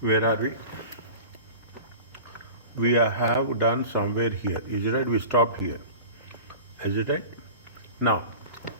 Where are we? We have done somewhere here. Is it right? We stopped here. Is it right? Now,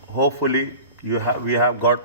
hopefully we have got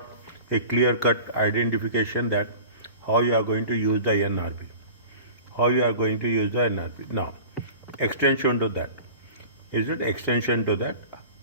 a clear-cut identification that how you are going to use the NRB. How you are going to use the NRB. Now, extension to that. Is it extension to that?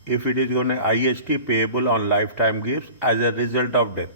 If it is going to IST payable on lifetime gifts as a result of death.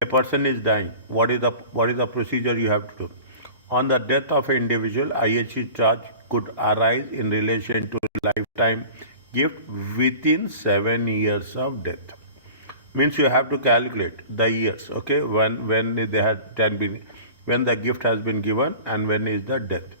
A person is dying. What is the procedure you have to do? On the death of an individual, IHT charge could arise in relation to lifetime gift within 7 years of death. Means you have to calculate the years, okay, when they had been, when the gift has been given and when is the death.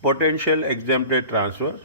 Potential exempted transfer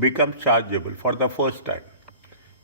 becomes chargeable for the first time.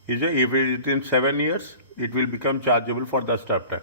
If it is within 7 years, it will become chargeable for the step time.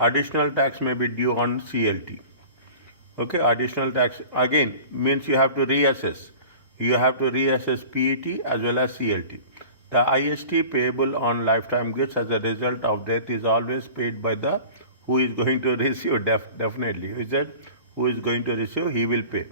Additional tax may be due on CLT. Okay, additional tax again means you have to reassess. You have to reassess PET as well as CLT. The IST payable on lifetime gifts as a result of death is always paid by the who is going to receive. Definitely, is that who is going to receive? He will pay.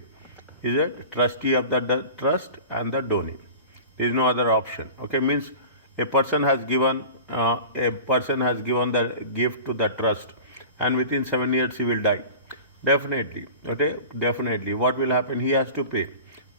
Is it trustee of the trust and the donee? There is no other option. Okay, means a person has given the gift to the trust, and within 7 years he will die. Definitely, okay, definitely. What will happen? He has to pay.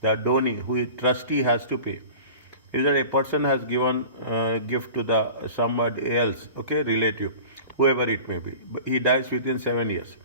The donee, who is trustee, has to pay. Is that a person has given gift to the somebody else, okay, relative, whoever it may be, but he dies within 7 years,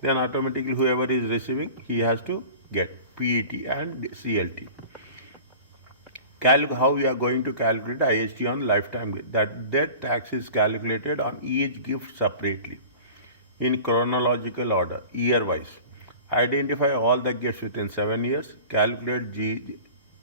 then automatically whoever is receiving, he has to get PET and CLT. How we are going to calculate IST on lifetime gift? That tax is calculated on each gift separately in chronological order, year-wise. Identify all the gifts within 7 years, calculate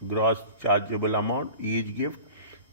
gross chargeable amount, each gift,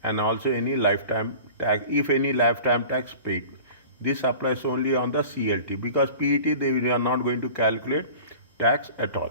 and also any lifetime tax, if any lifetime tax paid. This applies only on the CLT because PET they are not going to calculate tax at all.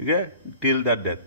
Okay, till the death.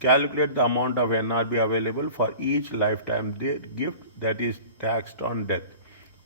Calculate the amount of NRB available for each lifetime gift that is taxed on death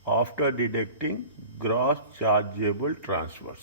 after deducting gross chargeable transfers.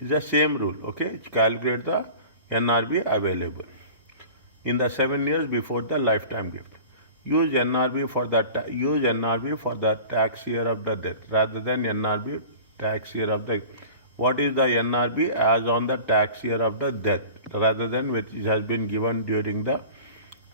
It's the same rule, okay? Calculate the NRB available in the 7 years before the lifetime gift. Use NRB for the tax year of the death rather than NRB tax year of the. What is the NRB as on the tax year of the death rather than which has been given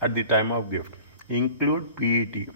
at the time of gift. Include PET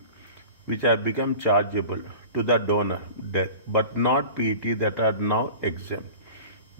which have become chargeable to the donor death but not PET that are now exempt.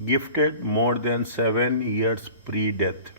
Gifted more than 7 years pre-death.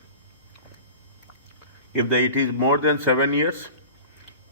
If it is more than 7 years,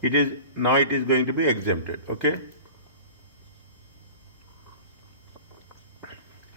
it is going to be exempted, okay?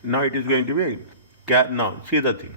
Now it is going to be, now see the thing.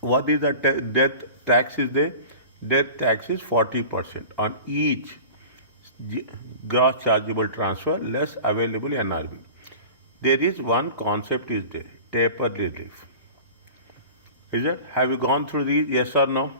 What is the death tax is there? Death tax is 40% on each gross chargeable transfer less available NRB. There is one concept is there, taper relief. Is it? Have you gone through these, yes or no?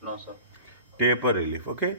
No, sir. Taper relief, okay?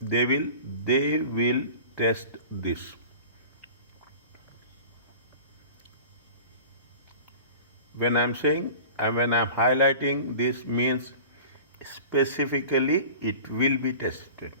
They will test this. When I'm highlighting this means specifically it will be tested.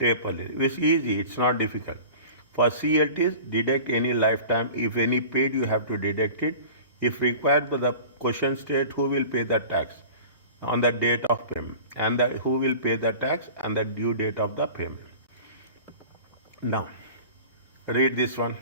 Taper relief. It's easy, it's not difficult. For CLTs, deduct any lifetime. If any paid, you have to deduct it. If required, by the question state who will pay the tax on the date of payment and who will pay the tax and the due date of the payment. Now, read this one.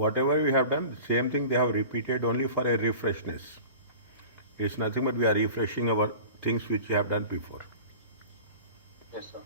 Whatever we have done, the same thing they have repeated only for a refreshness. It's nothing but we are refreshing our things which we have done before. Yes, sir.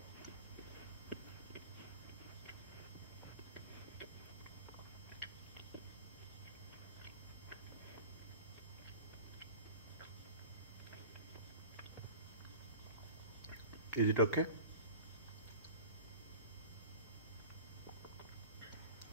Is it okay?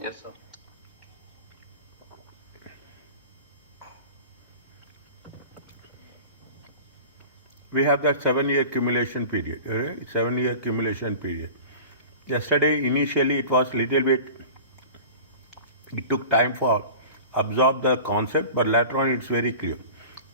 Yes, sir. We have that 7-year accumulation period. 7-year accumulation period. Yesterday, initially, it was little bit. It took time for absorb the concept, but later on, it's very clear.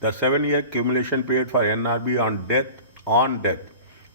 The 7-year accumulation period for NRB on death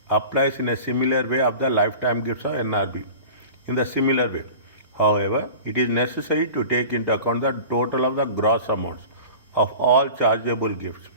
applies in a similar way of the lifetime gifts of NRB. In the similar way, however, it is necessary to take into account the total of the gross amounts of all chargeable gifts.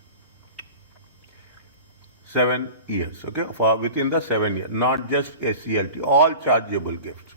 7 years, okay, for within the 7 years, not just SCLT, all chargeable gifts.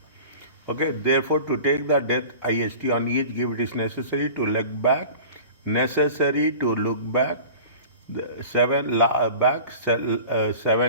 Okay, therefore, to take the death IST on each gift, it is necessary to look back the 7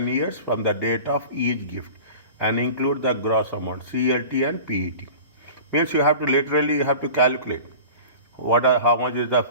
years from the date of each gift and include the gross amount, CLT and PET. Means you have to calculate how much is the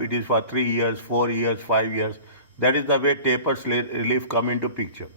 it is for 3 years, 4 years, 5 years. That is the way tapers relief come into picture.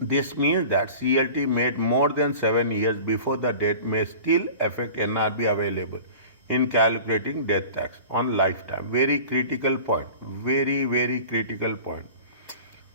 This means that CLT made more than 7 years before the date may still affect NRB available in calculating death tax on lifetime. Very critical point. Very, very critical point.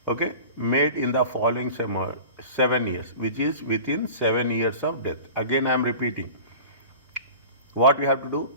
Okay, made in the following 7 years, which is within 7 years of death. Again, I am repeating. What we have to do?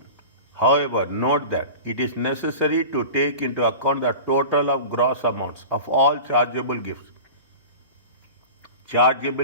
However, note that it is necessary to take into account the total of gross amounts of all chargeable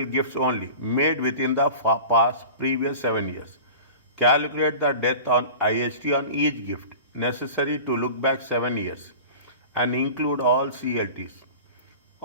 gifts only, made within the previous 7 years. Calculate the death on IST on each gift, necessary to look back 7 years, and include all CLTs,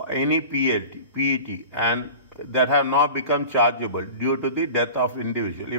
any PET, and that have not become chargeable due to the death of individual.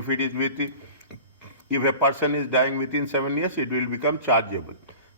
If a person is dying within 7 years, it will become chargeable.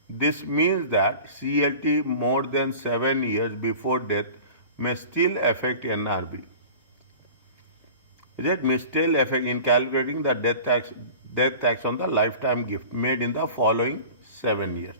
This means that CLT more than 7 years before death may still affect NRB. That may still affect in calculating the death tax on the lifetime gift made in the following 7 years,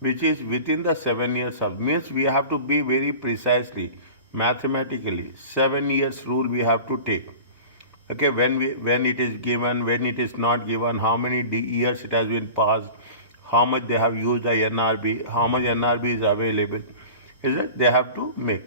which is within the 7 years of, means we have to be very precisely, mathematically, 7 years rule we have to take. Okay, when it is given, when it is not given, how many years it has been passed, how much they have used the NRB, how much NRB is available, is it? They have to make.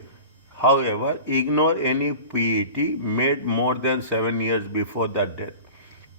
However, ignore any PET made more than 7 years before the death,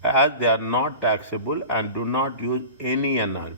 as they are not taxable and do not use any NRB.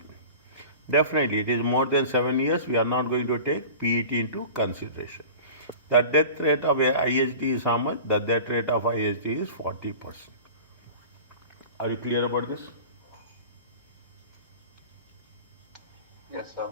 Definitely, it is more than 7 years, we are not going to take PET into consideration. The death rate of ISD is how much? The death rate of ISD is 40%. Are you clear about this? Yes, sir.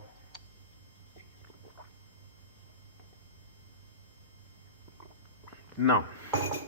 Now,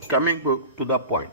coming to the point,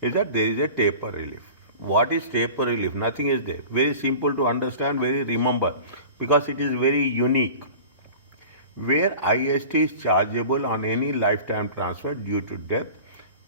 is that there is a taper relief. What is taper relief? Nothing is there. Very simple to understand, very remember, because it is very unique. Where IST is chargeable on any lifetime transfer due to death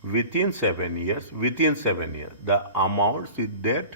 within 7 years, the amounts is debt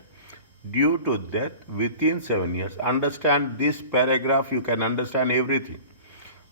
due to death within 7 years. Understand this paragraph, you can understand everything.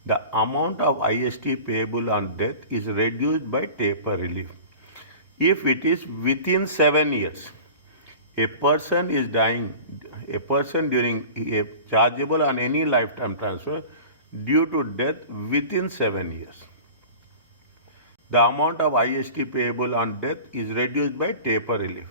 The amount of IST payable on death is reduced by taper relief. If it is within 7 years, a person is dying, chargeable on any lifetime transfer due to death within 7 years. The amount of IST payable on death is reduced by taper relief,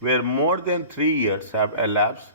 where more than 3 years have elapsed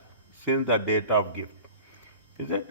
since the date of gift. Is it?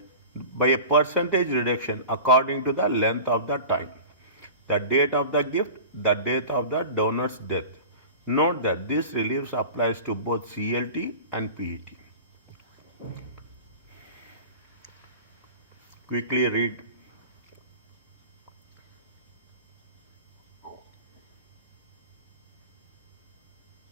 By a percentage reduction according to the length of the time, the date of the gift, the date of the donor's death. Note that this relief applies to both CLT and PET. Quickly read.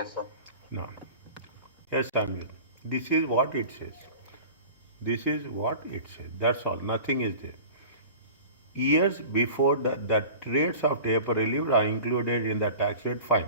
Yes, sir. Now, yes, Samuel. This is what it says. This is what it says. That's all. Nothing is there. Years before the rates of taper relief are included in the tax rate fine.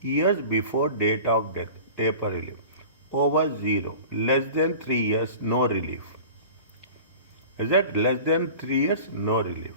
Years before date of death, taper relief. Over 0. Less than 3 years, no relief. Is that less than 3 years, no relief.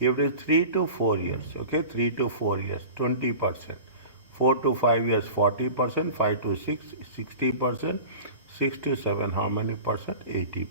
If it is 3 to 4 years, okay, 3 to 4 years, 20%. 4 to 5 years, 40%. 5 to 6, 60%. 6 to 7, how many percent? 80%.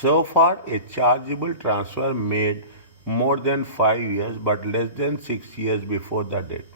So far, a chargeable transfer made more than 5 years but less than 6 years before the date.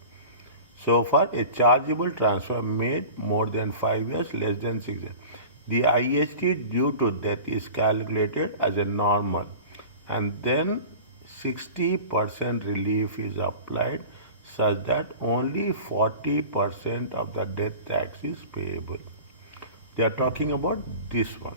So far, a chargeable transfer made more than 5 years, less than 6 years. The IST due to death is calculated as a normal, and then 60% relief is applied such that only 40% of the death tax is payable. They are talking about this one.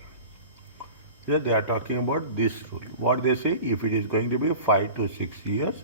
Here they are talking about this rule. What they say, if it is going to be 5 to 6 years,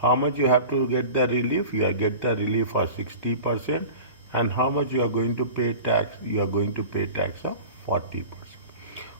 how much you have to get the relief? You get the relief for 60%. And how much you are going to pay tax? You are going to pay tax of 40%.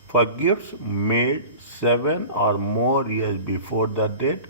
For gifts made 7 or more years before the date,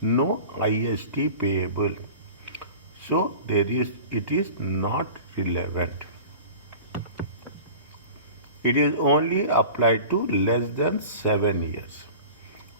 no IST payable. So it is not relevant. It is only applied to less than 7 years.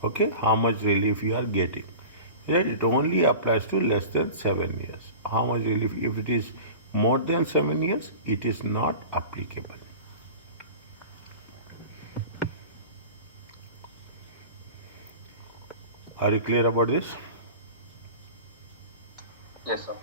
Okay, how much relief you are getting? Right? It only applies to less than 7 years. How much relief? If it is more than 7 years, it is not applicable. Are you clear about this? Yes, sir.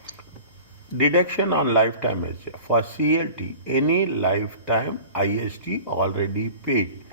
Deduction on lifetime SJ. For CLT, any lifetime IST already paid.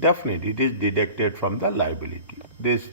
Definitely, it is deducted from the liability. This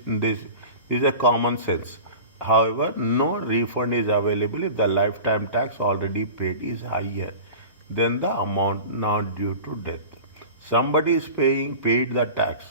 is a common sense. However, no refund is available if the lifetime tax already paid is higher than the amount now due to death. Somebody is paid the tax.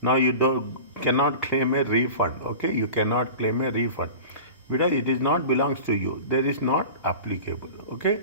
Now you cannot claim a refund. Okay, you cannot claim a refund because it is not belongs to you. There is not applicable. Okay.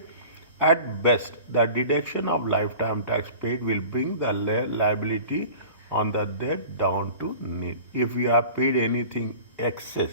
At best, the deduction of lifetime tax paid will bring the liability on the debt down to nil. If you have paid anything excess,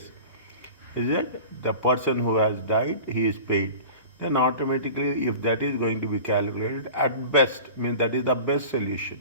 is it the person who has died, he is paid, then automatically if that is going to be calculated, at best, means that is the best solution.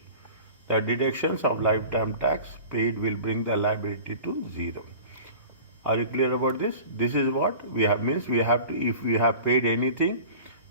The deductions of lifetime tax paid will bring the liability to 0. Are you clear about this? This is what we have, means we have to, if we have paid anything,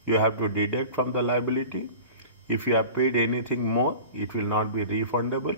you have to deduct from the liability. If you have paid anything more, it will not be refundable.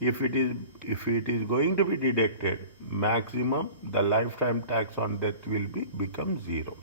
If it is going to be deducted, maximum the lifetime tax on death will become 0.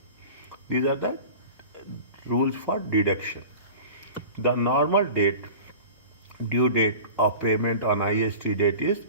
These are the rules for deduction. The normal due date of payment on IST date is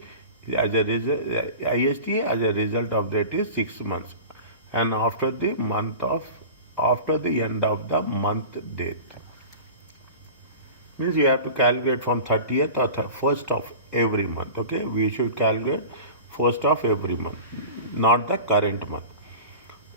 IST as a result of that is 6 months, and after the end of the month date. Means you have to calculate from 30th or 1st of every month. Okay, we should calculate 1st of every month, not the current month.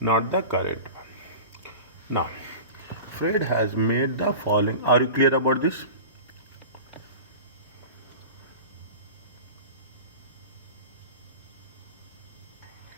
Not the current month. Now, Fred has made the following. Are you clear about this?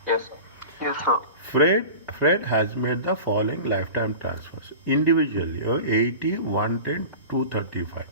Yes, sir. Yes, sir. Fred has made the following lifetime transfers. Individually, 80, 110, 235.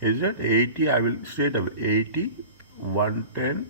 Is that 80? I will straight away 80, 110,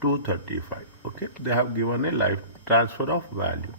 235. Okay, they have given a life transfer of value.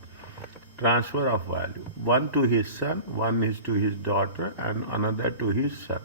Transfer of value. One to his son, one is to his daughter, and another to his son.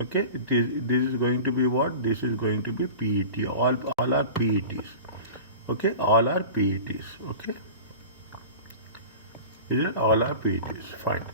Okay, this is going to be what? This is going to be PET. All are PETs. Okay, all are PETs. Okay, is it all are PETs? Fine.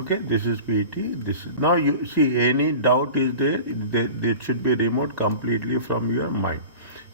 Okay, this is PET. This is, now you see any doubt is there, it should be removed completely from your mind.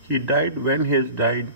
He died. When he has died,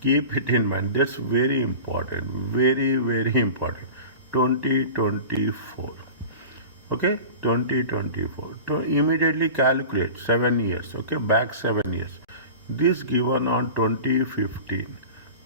keep it in mind. That's very important. Very, very important. 2024. Okay, 2024. To immediately calculate 7 years. Okay, back 7 years. This given on 2015.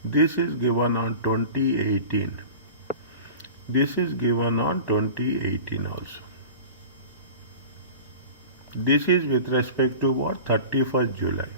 This is given on 2018. This is given on 2018 also. This is with respect to what? 31st July.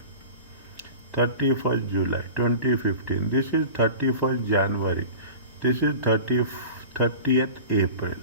31st July 2015. This is 31st January. This is 30th April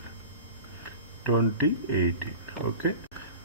2018. Okay.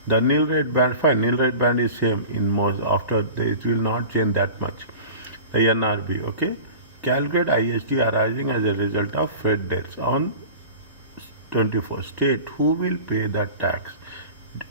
The nil rate band, fine, nil rate band is same in most, after it will not change that much. The NRB, okay. Calculate IST arising as a result of Fed deaths on 24th. State who will pay the tax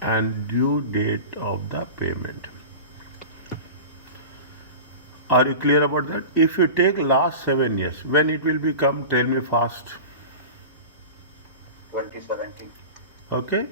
and due date of the payment. Are you clear about that? If you take last 7 years, when it will become, tell me fast. 2017. Okay,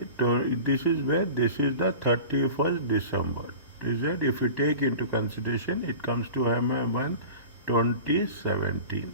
this is where, this is the 31st December. Is it? If you take into consideration, it comes to MM1 2017.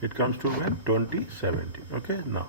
It comes to when? 2017. Okay, now.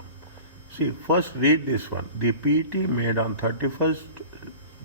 See, first read this one. The PET made on 31st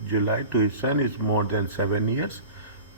July to his son is more than 7 years.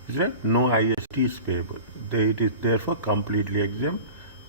Is that? No IST is payable. It is therefore completely exempt.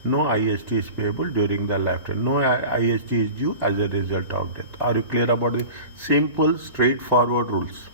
No IST is payable during the lifetime. No IST is due as a result of death. Are you clear about the simple, straightforward rules?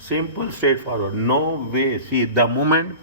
Simple, straightforward. No way. See, the moment,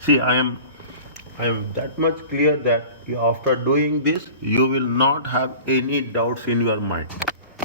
see, I am that much clear that after doing this, you will not have any doubts in your mind.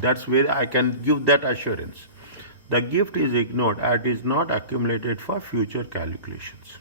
That's where I can give that assurance. The gift is ignored and is not accumulated for future calculations.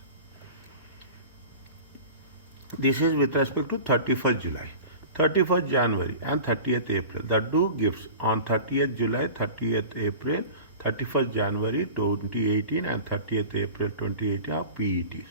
This is with respect to 31st July, 31st January and 30th April. The two gifts on 30th July, 30th April, 31st January 2018 and 30th April 2018 are PETs.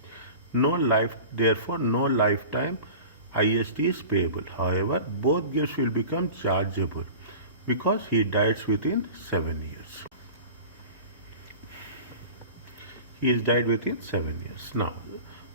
Therefore, no lifetime IST is payable. However, both gifts will become chargeable because he dies within 7 years. He is died within 7 years. Now,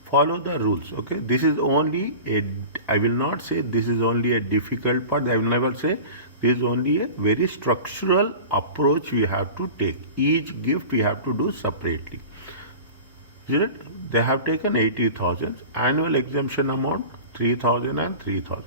follow the rules. Okay, this is only a, I will not say this is only a difficult part. I will never say this is only a very structural approach we have to take. Each gift we have to do separately. Is it? They have taken 80,000, annual exemption amount 3,000 and 3,000.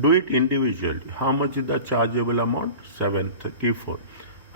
Do it individually. How much is the chargeable amount? 734.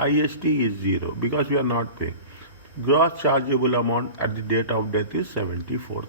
IST is 0 because we are not paying. Gross chargeable amount at the date of death is 74,000.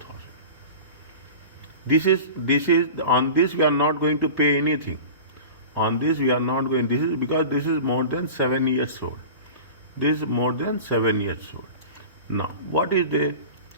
This is on this we are not going to pay anything. On this we are not going. This is because this is more than 7 years old. This is more than 7 years old. Now, what is there?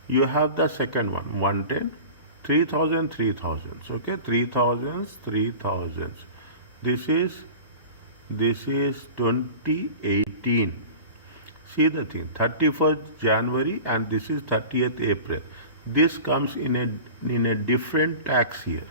You have the second one, 110, 3,000, 3,000. Okay, 3,000, 3,000. This is 2018. See the thing, 31st January and this is 30th April. This comes in a different tax year.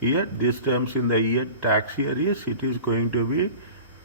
Here, this terms in the year tax year is, it is going to be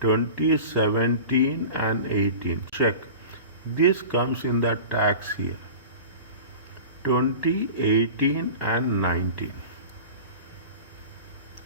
2017 and 18. Check. This comes in the tax year 2018 and 19.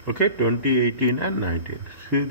Okay, 2018 and 19. See,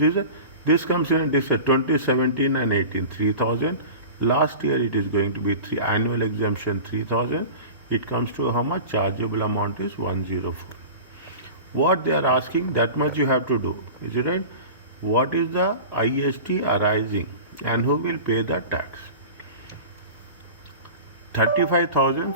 this comes in this 2017 and 18, 3,000. Last year it is going to be annual exemption 3,000. It comes to how much? Chargeable amount is 104. What they are asking, that much you have to do. Is it right? What is the IST arising and who will pay the tax? 35,000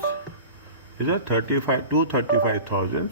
is it 235,000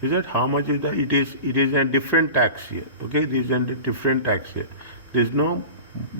is it how much is the it is a different tax year. Okay, this is a different tax year. There is no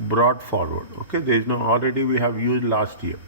brought forward. Okay, there is no, already we have used last year.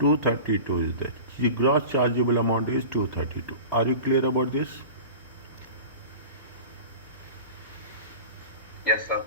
232 is that. The gross chargeable amount is 232. Are you clear about this? Yes, sir.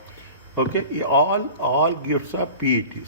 Okay, all gifts are PETs.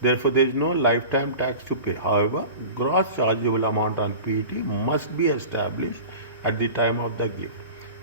Therefore, there is no lifetime tax to pay. However, gross chargeable amount on PET must be established at the time of the gift.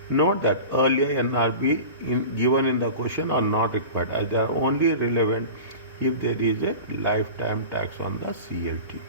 Note that earlier NRB given in the question are not required, as they are only relevant if there is a lifetime tax on the CLT.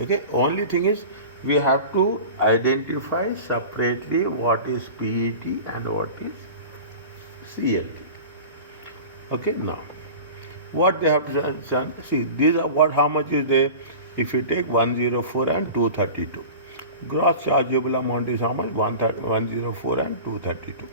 Okay, only thing is we have to identify separately what is PET and what is CLT. Okay, now what they have done, see, these are what, how much is there? If you take 104 and 232, gross chargeable amount is how much? 104 and 232.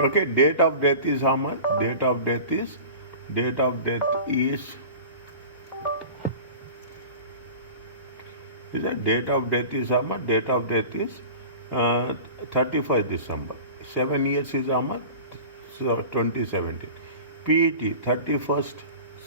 Okay, date of death is how much? Date of death is that date of death is how much? Date of death is 31st December. 7 years is how much? So 2017. PET 31st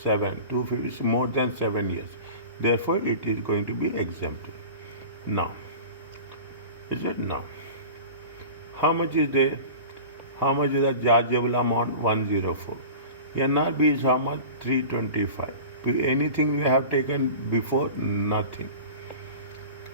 7, 250 is more than 7 years. Therefore, it is going to be exempted. Now, is it now? How much is there? How much is the chargeable amount? 104. NRB is how much? 325. Anything we have taken before? Nothing.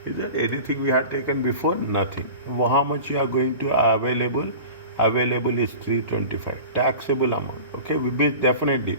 Is there anything we have taken before? Nothing. How much you are going to available? Available is 325. Taxable amount. Okay, we mean definitely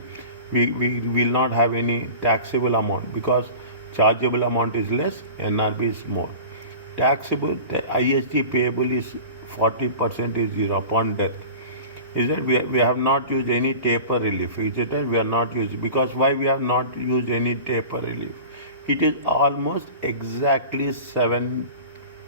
we will not have any taxable amount because chargeable amount is less, NRB is more. Taxable, the IST payable is 40% is zero upon death. Is that we have not used any taper relief. Is it that we are not using? Because why we have not used any taper relief? It is almost exactly 7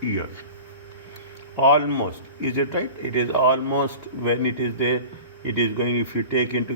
years. Almost. Is it right? It is almost, when it is there, it is going, if you take into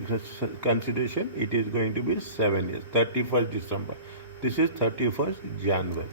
consideration, it is going to be 7 years. 31st December. This is 31st January.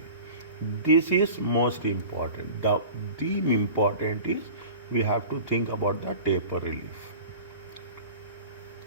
This is most important. The important is we have to think about the taper relief.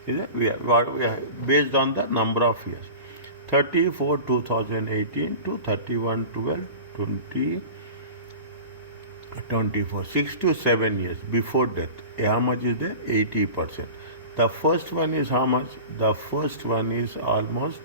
Is it? We are based on the number of years. 34 2018 to 31 12 2024. 6 to 7 years before death. How much is there? 80%. The first one is how much? The first one is almost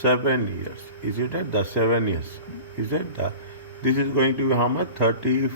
7 years. Is it at the 7 years? Is it the? This is going to be how much? 31st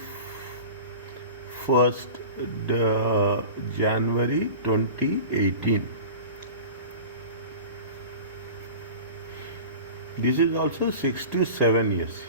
January 2018. This is also 6 to 7 years.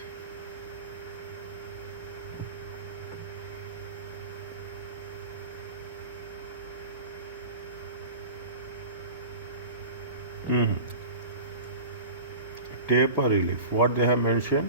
Taper relief. What they have mentioned?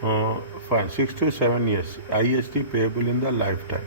Fine. 6 to 7 years. IST payable in the lifetime.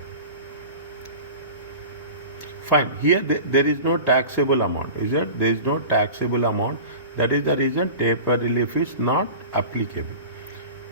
Fine. Here there is no taxable amount. Is it? There is no taxable amount. That is the reason taper relief is not applicable.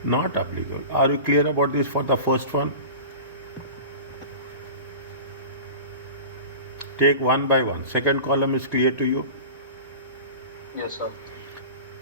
Not applicable. Are you clear about this for the first one? Take one by one. Second column is clear to you? Yes, sir.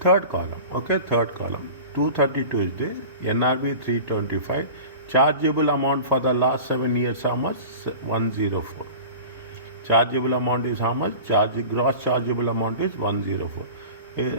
Third column. Okay, third column. 232 is there. NRB 325. Chargeable amount for the last 7 years how much? 104. Chargeable amount is how much? Gross chargeable amount is 104.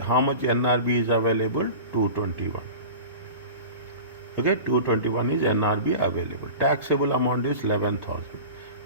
How much NRB is available? 221. Okay, 221 is NRB available. Taxable amount is 11,000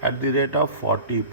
at the rate of 40%.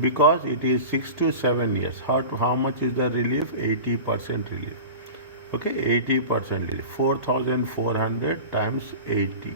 Because it is 6 to 7 years. How much is the relief? 80% relief. Okay, 80% relief. 4,400 times 80.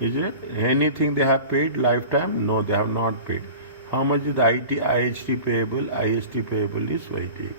Is it? Anything they have paid lifetime? No, they have not paid. How much is the IHT payable? IST payable is 80.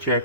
Check.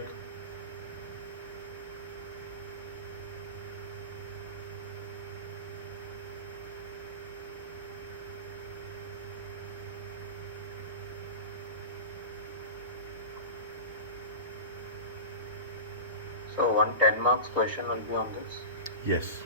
So 110 marks question will be on this. Yes.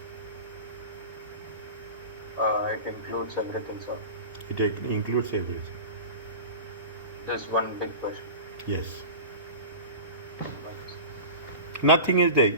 It includes everything, sir. It includes everything. There's one big question. Yes. Nothing is there.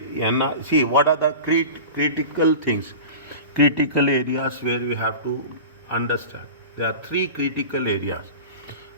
See, what are the critical things? Critical areas where we have to understand. There are 3 critical areas.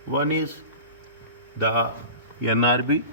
One is the NRB.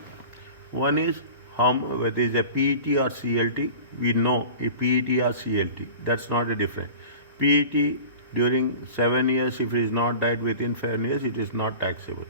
One is whether it is a PET or CLT. We know a PET or CLT. That's not a difference. PET during 7 years, if it is not died within 7 years, it is not taxable.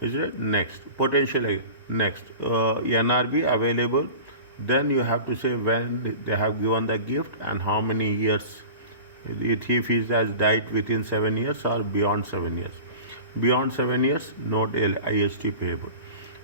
Is it? Next. Potential. Next. NRB available. Then you have to say when they have given the gift and how many years If he has died within 7 years or beyond 7 years. Beyond 7 years, no IST payable.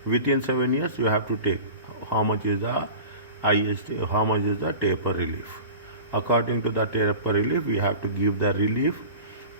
Within 7 years, you have to take how much is the IST, how much is the taper relief. According to the taper relief, we have to give the relief,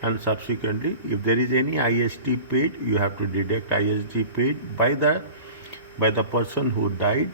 and subsequently, if there is any IST paid, you have to deduct IST paid by the person who died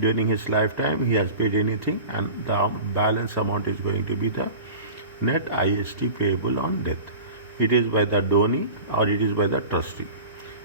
during his lifetime. He has paid anything, and the balance amount is going to be the net IST payable on death. It is by the donee or it is by the trustee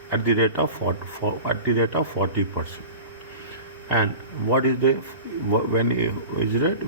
at the rate of 40%. And what is the when is it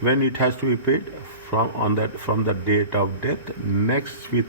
when it has to be paid from the date of death next with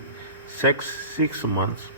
6 months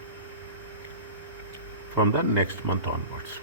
from the next month onwards.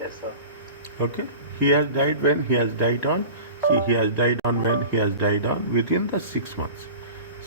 Yes, sir. Okay, he has died when he has died on. See, he has died on when he has died on within the 6 months.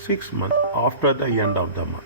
6 months after the end of the month.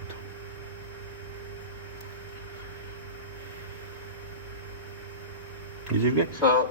Is it clear? So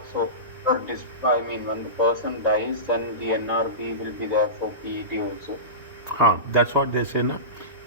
when the person dies, then the NRB will be there for PET also. That's what they say now.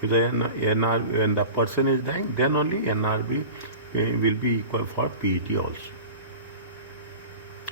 If when the person is dying, then only NRB will be equal for PET also.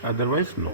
Otherwise, no.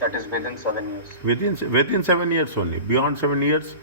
That is within 7 years. Within 7 years only. Beyond 7 years,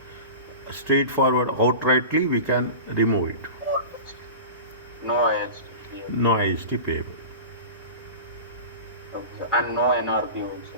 straightforward, outrightly, we can remove it. No IST. No IST payable. Okay, sir. And no NRB also.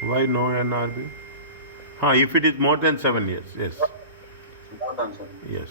Why no NRB? If it is more than 7 years, yes. More than 7 years. Yes.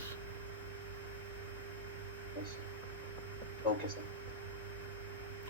Yes. Okay, sir.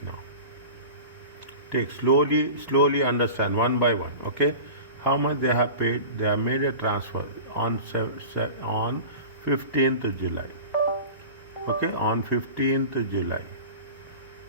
No. Take slowly understand one by one. Okay, how much they have paid? They have made a transfer on 15th July. Okay, on 15th July.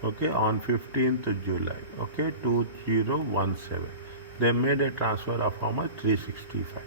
Okay, on 15th July. Okay, 2017. They made a transfer of how much? 365.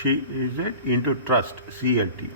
She is it into trust CLT.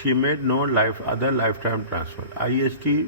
She made no other lifetime transfer. IST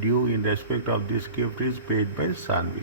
due in respect of this gift is paid by Sanvi.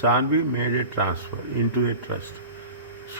Sanvi made a transfer into a trust.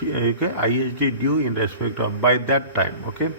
IST due in respect of by that time. Okay,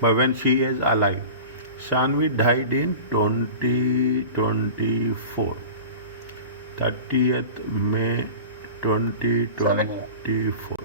but when she is alive, Sanvi died in 2024, 30th May 2024.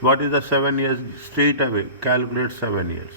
What is the 7 years? Straight away, calculate 7 years.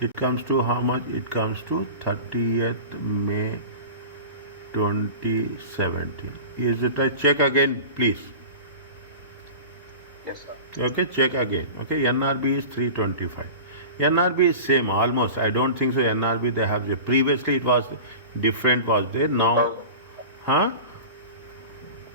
It comes to how much? It comes to 30th May 2017. Is it right? Check again, please. Yes, sir. Okay, check again. Okay, NRB is 325. NRB is same almost. I don't think so. NRB they have previously it was different was there. Now,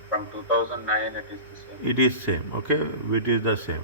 From 2009 it is the same. It is same. Okay, it is the same.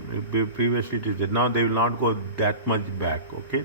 Previously it is there. Now they will not go that much back. Okay,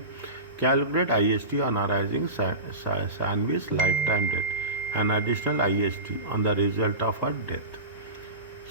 calculate IST on arising Sanvi's lifetime death and additional IST on the result of her death.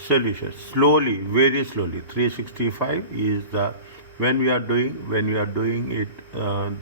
Solution slowly, very slowly. 365 is the when we are doing it on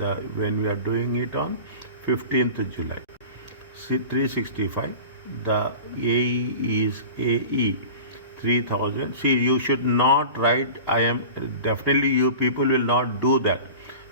15th July. See 365. The AE is AE 3000. See, you should not write. Definitely you people will not do that.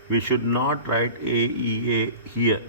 We should not write AEA here.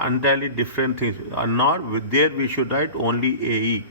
Entirely different things. There we should write only AE.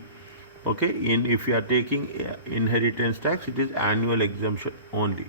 Okay, if you are taking inheritance tax, it is annual exemption only.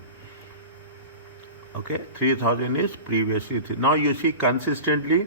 Okay, 3000 is previously. Now you see consistently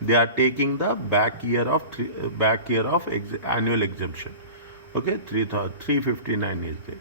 they are taking the back year of annual exemption. Okay, 359 is there.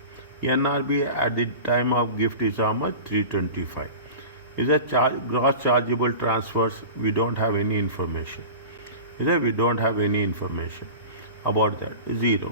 NRB at the time of gift is how much? 325. Is a gross chargeable transfers? We don't have any information. We don't have any information about that. 0.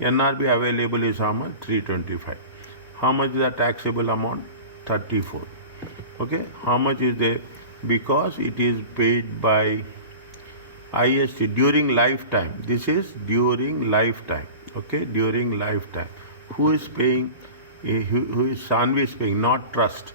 NRB available is how much? 325. How much is the taxable amount? 34. Okay, how much is there? Because it is paid by IST during lifetime. This is during lifetime. Okay, during lifetime. Who is paying? Who is Sanvi is paying, not trust.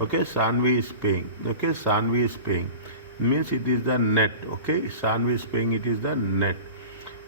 Okay, Sanvi is paying. Okay, Sanvi is paying. Means it is the net. Okay, Sanvi is paying. It is the net.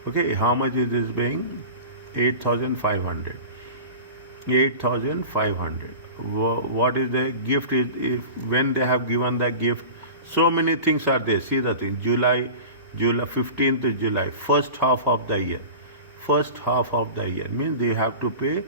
Okay, how much is this paying? 8,500. 8,500. What is the gift? Is if when they have given the gift, so many things are there. See the thing. July 15th July, first half of the year. First half of the year means they have to pay.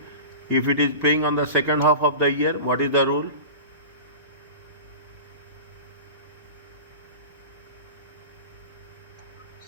If it is paying on the second half of the year, what is the rule?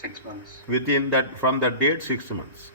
$6 months. Within that, from the date, 6 months.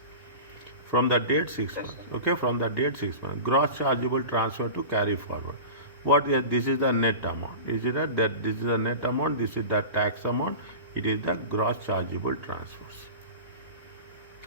From the date, 6 months. Sir. Okay, from the date, 6 months. Gross chargeable transfer to carry forward. What is this? Is the net amount. Is it that this is the net amount? This is the tax amount. It is the gross chargeable transfers.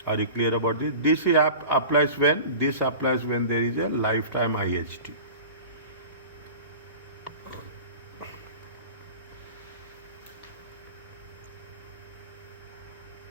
Are you clear about this? This applies when? This applies when there is a lifetime IHT.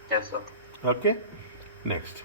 Yes, sir. Okay. Next.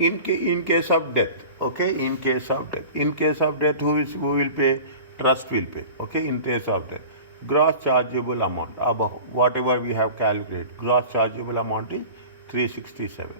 In case of death, okay, in case of death, who will pay? Trust will pay. Okay, in case of death, gross chargeable amount above whatever we have calculated. Gross chargeable amount is 367.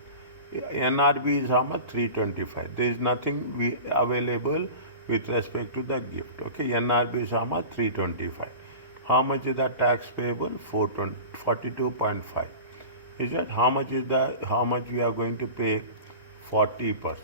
NRB is how much? 325. There is nothing available with respect to the gift. Okay, NRB is how much? 325. How much is the tax payable? 42.5. Is that how much we are going to pay? 40%.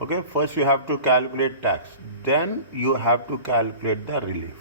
Okay, first you have to calculate tax, then you have to calculate the relief.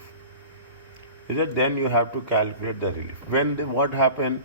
Is it? Then you have to calculate the relief. What happened?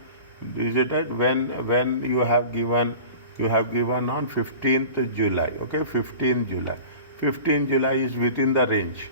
Is it that when you have given on 15th July. Okay, 15th July. 15th July is within the range.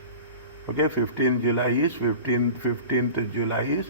Okay, 15th July is 15th July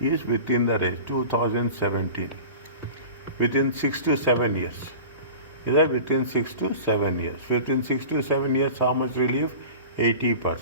is within the range. 2017. Within 6 to 7 years. Is that within 6 to 7 years? Within 6 to 7 years, how much relief? 80%.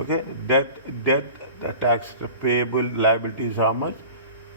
Okay, death, the tax payable liability is how much?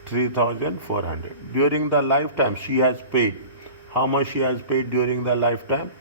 3,400. During the lifetime, she has paid. How much she has paid during the lifetime?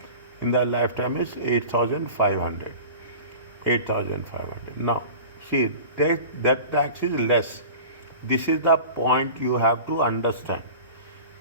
In the lifetime is 8,500. 8,500. Now, see, that tax is less. This is the point you have to understand.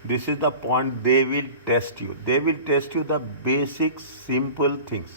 This is the point they will test you. They will test you the basic, simple things.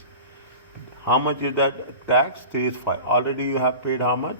How much is that tax? 3 is 5. Already you have paid how much?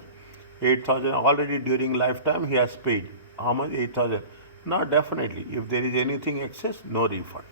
8,000. Already during lifetime he has paid. How much? 8,000. Now definitely, if there is anything excess, no refund.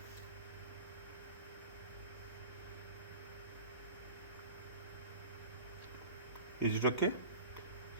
Is it okay?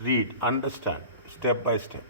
Read, understand, step by step.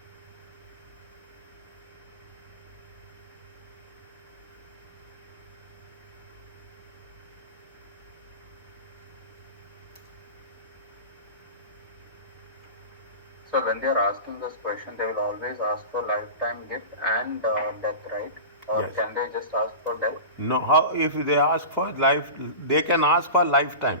So when they are asking this question, they will always ask for lifetime gift and death, right? Or Yes. can they just ask for death? No, how if they ask for life, they can ask for lifetime,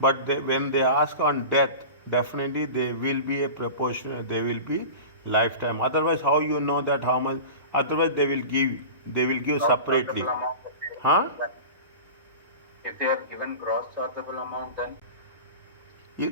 but when they ask on death, definitely there will be a proportion. There will be lifetime. Otherwise, how you know that how much? Otherwise, they will give separately. Chargeable amount, Huh? if they have given gross chargeable amount, then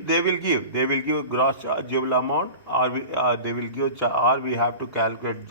They will give gross chargeable amount, or they will give, or we have to calculate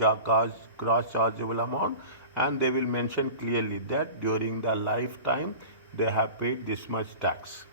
gross chargeable amount, and they will mention clearly that during the lifetime they have paid this much tax.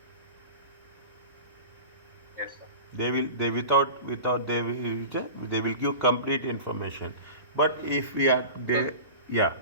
yes, sir. They will give complete information. But if we are there, yeah.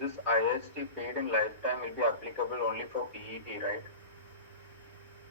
This IST paid in lifetime will be applicable only for PET, right?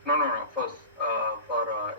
No. First,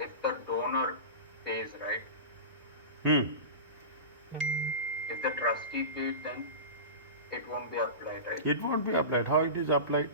if the donor pays, right? If the trustee paid, then it won't be applied, right? It won't be applied. How it is applied?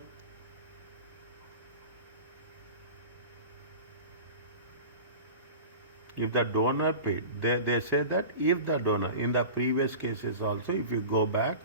If the donor paid, they say that if the donor, in the previous cases also, if you go back,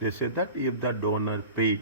they say that if the donor paid,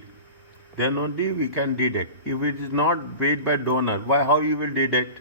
then only we can deduct. If it is not paid by donor, how you will deduct?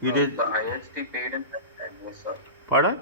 It is. The IHT paid in lifetime, yes sir. Pardon?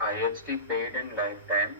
IHT paid in lifetime.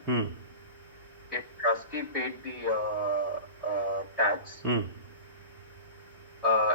If trustee paid the tax,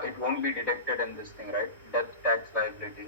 it won't be deducted in this thing, right? Death tax liability.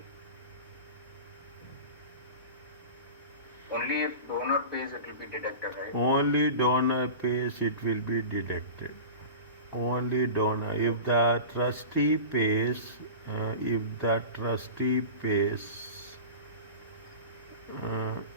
Only if donor pays, it will be deducted, right? Only donor pays, it will be deducted. Only donor. If the trustee pays,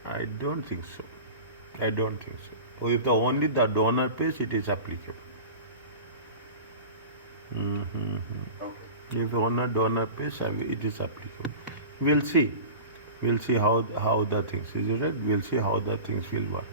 I don't think so. I don't think so. Or if only the donor pays, it is applicable. Okay. If donor pays, it is applicable. We'll see. We'll see how the things is right. We'll see how the things will work.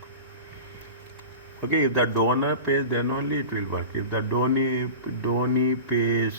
Okay, if the donor pays, then only it will work. If the donee pays,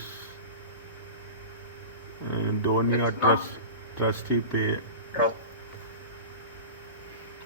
donee or trustee pay.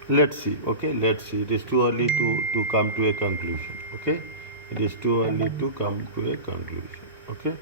Let's see. Okay, let's see. It is too early to come to a conclusion. Okay, it is too early to come to a conclusion. Okay.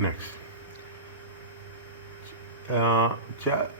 Next.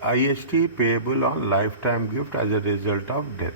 IST payable on lifetime gift as a result of death.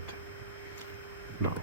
Now,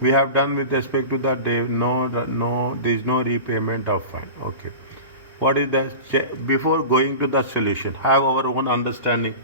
we have done with respect to the day, there is no repayment of fine. Okay. What is the, before going to the solution, have our own understanding.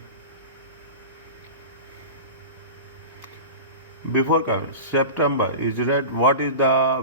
Before coming, September, is right? What is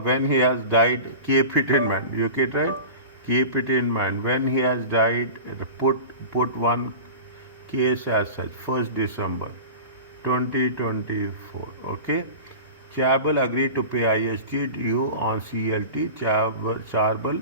when he has died, keep it in mind. You get right? Keep it in mind. When he has died, put one case as such, 1st December 2024. Okay? Charbel agreed to pay IST due on CLT. Charbel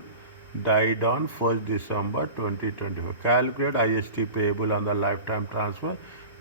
died on 1st December 2024. Calculate IST payable on the lifetime transfer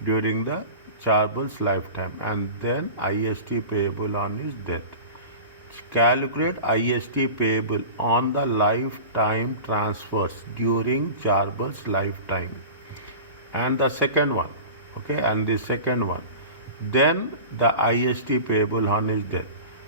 during the Charbel's lifetime and then IST payable on his death. Calculate IST payable on the lifetime transfers during Charbel's lifetime. And the second one, okay, and the second one. Then the IST payable on his death.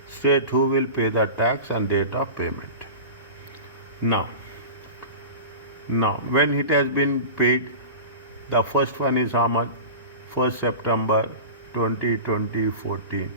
State who will pay the tax and date of payment. Now, when it has been paid, the first one is how much? 1st September 2014.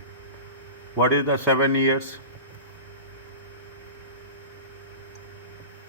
What is the 7 years?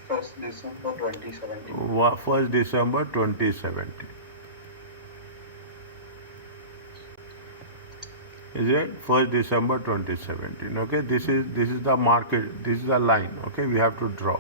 1st December 2017. 1st December 2017. Is it 1st December 2017? Okay, this is the market. This is the line. Okay, we have to draw.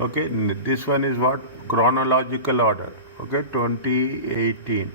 Okay, this one is what? Chronological order. Okay, 2018.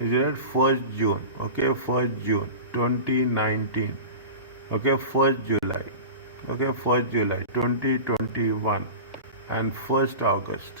Is it 1st June? Okay, 1st June 2019. Okay, 1st July. Okay, 1st July 2021 and 1st August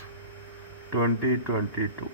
2022.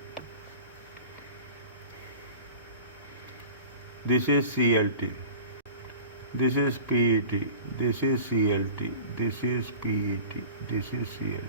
This is CLT. This is PET. This is CLT. This is PET. This is CLT.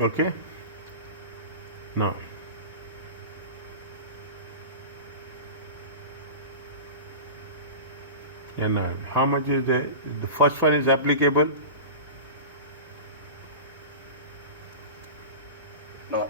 Okay. Now, how much is the first one is applicable? No.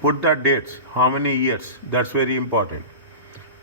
Put the dates. How many years? That's very important.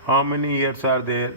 How many years are there?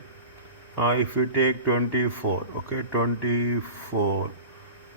If you take 24, okay, 24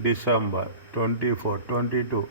December, 24, 22,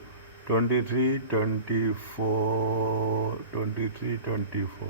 23, 24, 23, 24.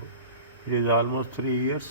It is almost 3 years.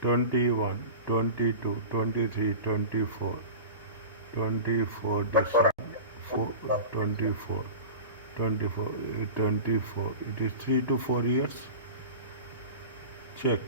21, 22, 23, 24, 24 But for December, 24, 24, 24. It is 3 to 4 years. Check.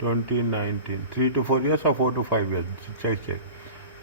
2019. 3 to 4 years or 4 to 5 years? Check.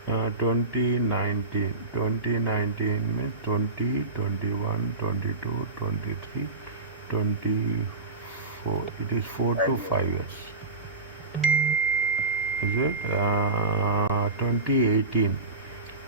2019. 2019 means 20, 21, 22, 23, 24. It is 4 to 5 years. Is it? 2018.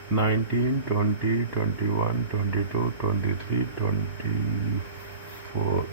19, 20, 21, 22, 23, 24,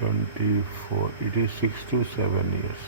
24. It is 6 to 7 years.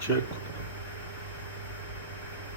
Check.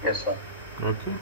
yes, sir. Okay.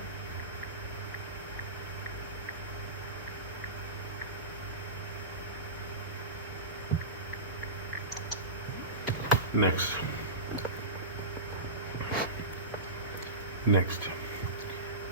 Next.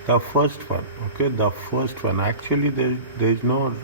The first one, okay, the first one. Actually, there is no,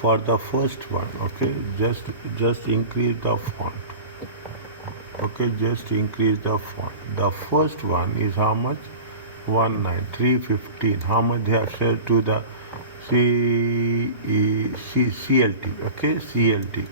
for the first one, okay, just increase the font. Okay, just increase the font. The first one is how much? 315. How much they have said to the CLT, okay, CLT.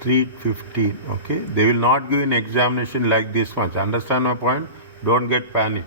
315, okay. They will not give an examination like this much. Understand my point? Don't get panic.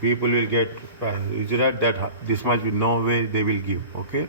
People will get panic. Is that this much? No way they will give, okay.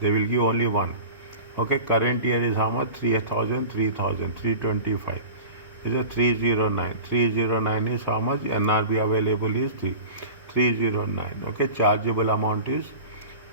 They will give only one. Okay, current year is how much? 3,000, 325. Is a 309. 309 is how much? NRB available is 309. Okay, chargeable amount is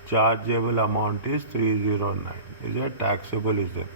309. Is a taxable is there.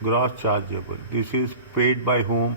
Gross chargeable. This is paid by whom?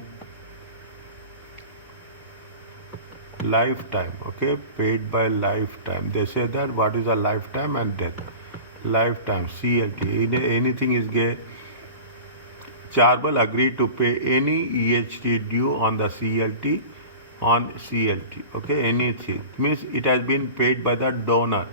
Lifetime. Okay, paid by lifetime. They say that what is a lifetime and death. Lifetime CLT. Anything is gay. Chargeable agreed to pay any EHT due on the CLT Okay, anything means it has been paid by the donor.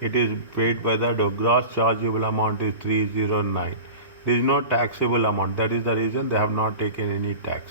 It is paid by the gross chargeable amount is 309. There is no taxable amount. That is the reason they have not taken any tax.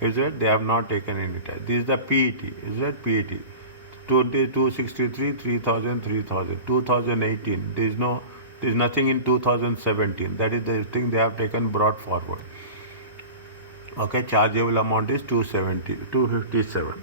Is it? They have not taken any tax. This is the PET. Is that PET? 263, 3,000, 3,000. 2018. There is nothing in 2017. That is the thing they have taken brought forward. Okay, chargeable amount is 257.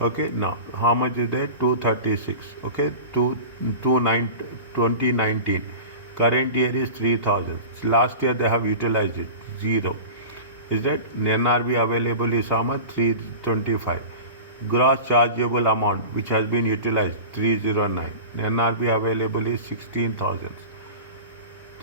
Okay, now how much is there? 236. Okay, 2019. Current year is 3,000. Last year they have utilized it, 0. Is that NRB available is how much? 325. Gross chargeable amount which has been utilized 309. NRB available is 16,000.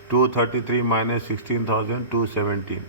233 minus 16,000, 217.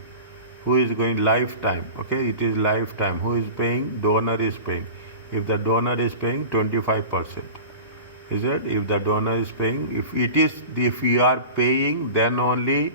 Who is going? Lifetime. Okay, it is lifetime. Who is paying? Donor is paying. If the donor is paying 25%. Is it? If the donor is paying, if you are paying, then only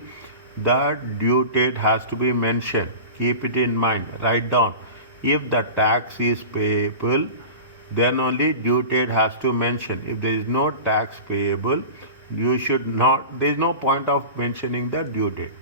the due date has to be mentioned. Keep it in mind. Write down. If the tax is payable, then only due date has to mention. If there is no tax payable, you should not. There is no point of mentioning the due date.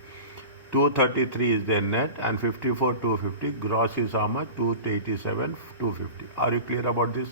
233 is the net and 54 250. Gross is how much? 287 250. Are you clear about this?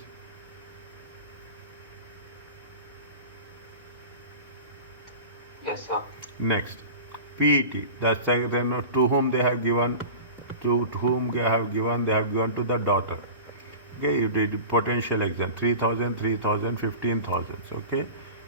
Yes, sir. Next, PET. The second to whom they have given, they have given to the daughter. Okay, you did potential exam 3,000, 3,000, 15,000. Okay,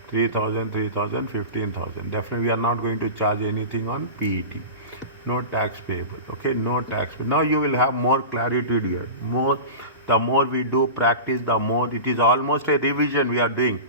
3,000, 3,000, 15,000. Definitely, we are not going to charge anything on PET. No tax payable. Okay, no tax. Now you will have more clarity here. The more we do practice, the more it is almost a revision we are doing.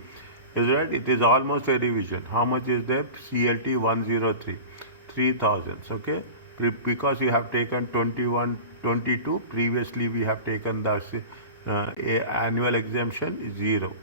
Is right? It is almost a revision. How much is there? CLT 103, 3,000. Okay, because you have taken 21, 22. Previously we have taken the annual exemption 0.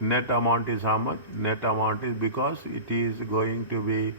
Net amount is how much? Net amount is because it is going to be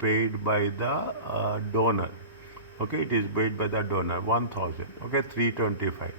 paid by the donor. Okay, it is paid by the donor 1000. Okay, 325.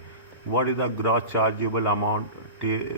What is the gross chargeable amount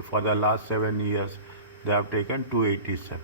for the last 7 years? They have taken 287.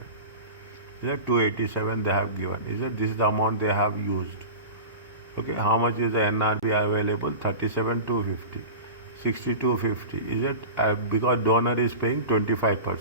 Is it 287 they have given? Is it this is the amount they have used? Okay, how much is the NRB available? 37,250. 6250. Is it because donor is paying 25%?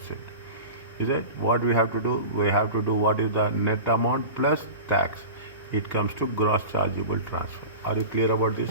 Is it what we have to do? We have to do what is the net amount plus tax. It comes to gross chargeable transfer. Are you clear about this?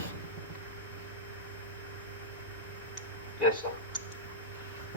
Yes, sir.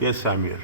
Yes, Samuel.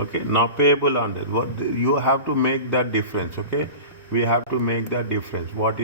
Okay, now payable on that. What you have to make that difference. Okay, we have to make that difference. What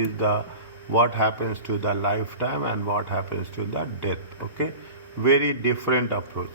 happens to the lifetime and what happens to the death? Okay, very different approach.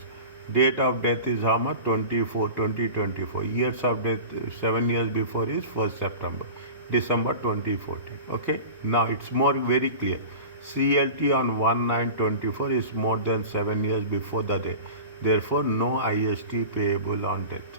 Date of death is how much? 2024. Years of death 7 years before is 1st September, December 2014. Okay, now it's more very clear. CLT on 1924 is more than 7 years before the date. Therefore, no IST payable on death.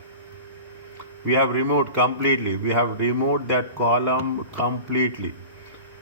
We have removed completely. We have removed that column completely.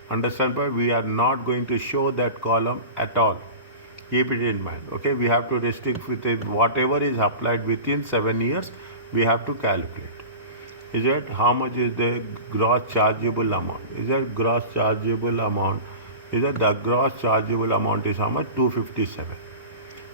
Understand, but we are not going to show that column at all. Keep it in mind. Okay, we have to restrict with it. Whatever is applied within 7 years, we have to calculate. Is it how much is the gross chargeable amount? Is that gross chargeable amount? Is that the gross chargeable amount is how much? 257.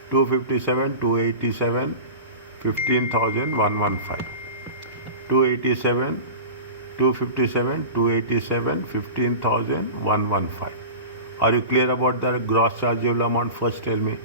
257, 287, 15,115. 287, 257, 287, 15,115. Are you clear about the gross chargeable amount? First tell me.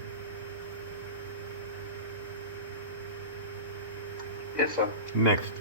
Yes, sir. Next.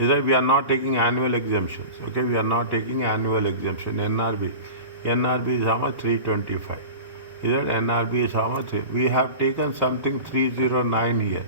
Is that we are not taking annual exemptions. Okay, we are not taking annual exemption. NRB. NRB is how much? 325. Is that NRB is how much? We have taken something 309 here.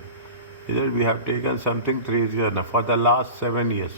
Is that we have taken something 309 for the last 7 years.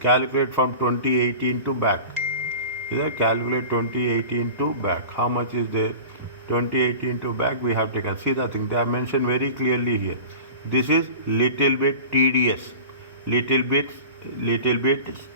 Calculate from 2018 to back. Is that calculate 2018 to back? How much is there? 2018 to back we have taken. See the thing they have mentioned very clearly here. This is little bit tedious, little bit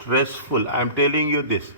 stressful. I am telling you this.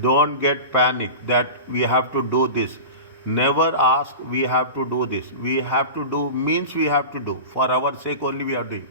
Don't get panic that we have to do this. Never ask we have to do this. We have to do means we have to do. For our sake only we are doing.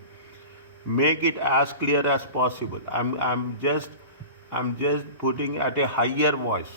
Make it as clear as possible. I'm just putting at a higher voice.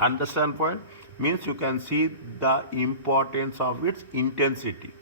Understand point? Means you can see the importance of its intensity.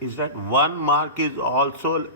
Is that 1 mark is also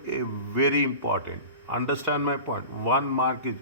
very important. Understand my point? 1 mark is,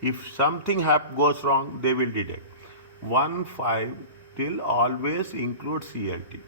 if something goes wrong, they will deduct. 1.5 till always include CLT.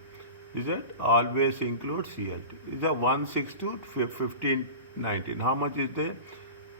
Is it? Always include CLT. Is a 1.6 to 15.19. How much is there?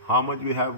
How much we have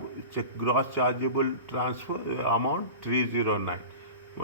gross chargeable transfer amount? 309.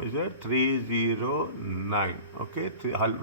Is that 309? Okay,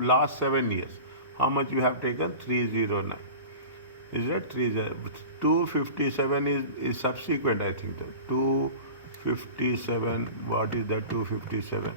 last 7 years. How much we have taken? 309. Is that 257 is subsequent, I think. 257, what is that 257?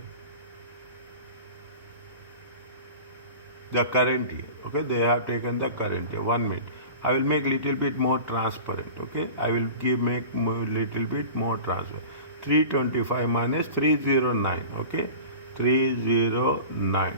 The current year. Okay, they have taken the current year. 1 minute. I will make little bit more transparent. Okay, I will make little bit more transparent. 325 minus 309. Okay, 309.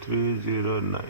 309.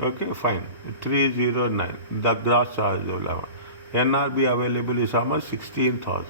Okay, fine. 309. The gross chargeable amount. NRB available is how much? 16,000.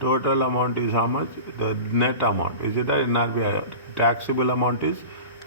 Total amount is how much? The net amount. Is it the NRB? Taxable amount is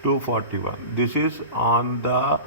241. This is on the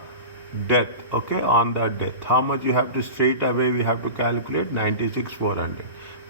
death. Okay, on the death. How much you have to straight away we have to calculate? 96,400.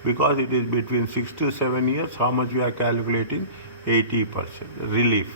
Because it is between 6 to 7 years, how much we are calculating? 80% relief.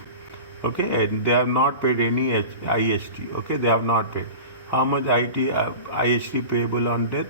Okay, and they have not paid any IST. Okay, they have not paid. How much IST payable on death?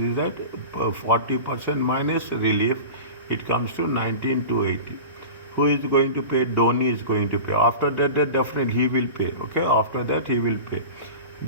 Is that 40% minus relief? It comes to 19,280. Who is going to pay? Donor is going to pay. After that, definitely he will pay. Okay, after that he will pay.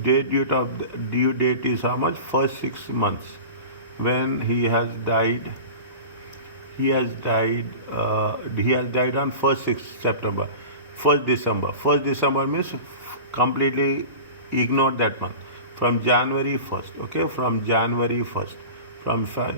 Due date is how much? First 6 months. when he has died. He has died on 1st September, 1st December. 1st December means completely ignore that month. From January 1st, okay, from January 1st,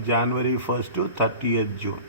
January 1st to 30th June.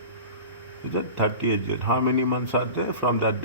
Is it 30th June? How many months are there? From the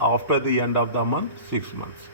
after the end of the month, 6 months.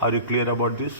Are you clear about this?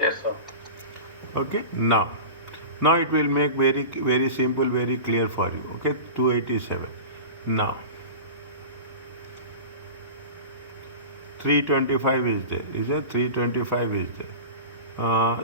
Yes, sir. Okay. Now it will make very simple, very clear for you. Okay. 287. Now 325 is there. Is it 325 is there?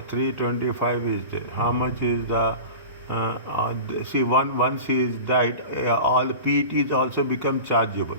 325 is there. How much is see, once he is died, all the PETs also become chargeable.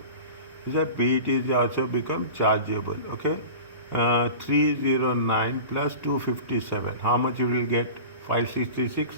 Is that PETs also become chargeable? Okay. 309 plus 257. How much you will get? 566.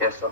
Yes, sir.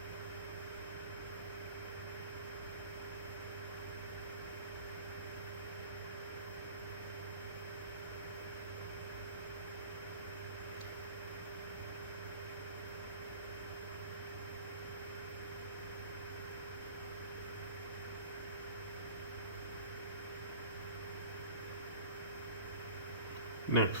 Next.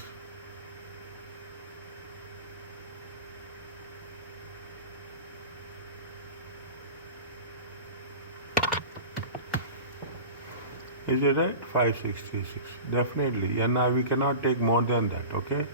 Is it right? 566. Definitely. And now we cannot take more than that, okay?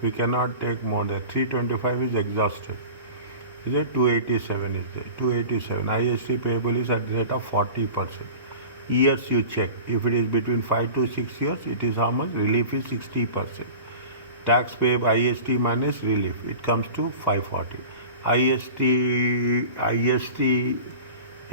We cannot take more than 325 is exhausted. Is it 287 is there? 287. IST payable is at the rate of 40%. Years you check. If it is between 5 to 6 years, it is how much? Relief is 60%. Tax payable IST minus relief, it comes to 540. IST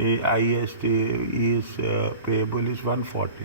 is payable is 140.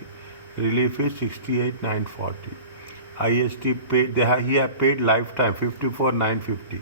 Relief is 68,940. IST paid, he have paid lifetime 54,950.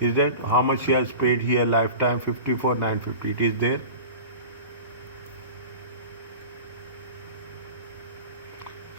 Is that how much he has paid here lifetime? 54,950. It is there.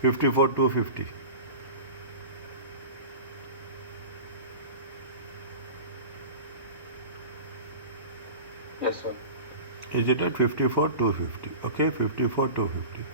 $54,250. Yes, sir. Is it at 54,250? Okay, 54,250.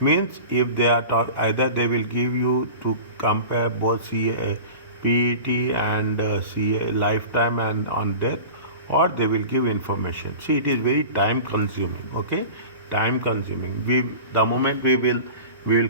Means if they are either they will give you to compare both CA, PET and CA lifetime and on death, or they will give information. See, it is very time consuming. Okay, time consuming. The moment we will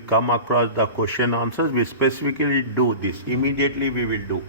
come across the question answers, we specifically do this. Immediately we will do.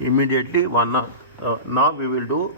Immediately now we will do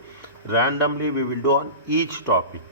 randomly. We will do on each topic.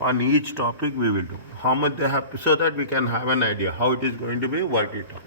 On each topic we will do how much they have, so that we can have an idea how it is going to be work it out.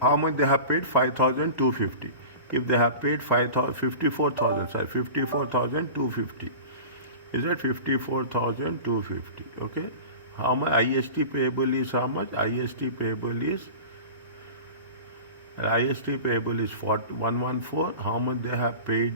How much they have paid? 5,250. If they have paid 54,000, sorry, 54,250. Is that 54,250? Okay. How much IST payable is? How much IST payable is? IST payable is 114. How much they have paid?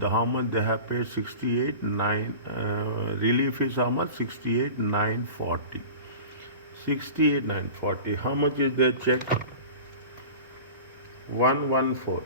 How much they have paid? 68,9. Relief is how much? 68,940. 68,940. How much is their check? 114.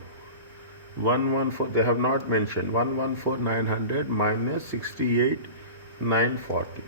114. They have not mentioned. 114,900 minus 68,940.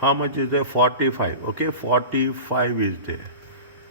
How much is there? 45. Okay, 45 is there.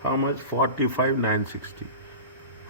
How much? 45,960.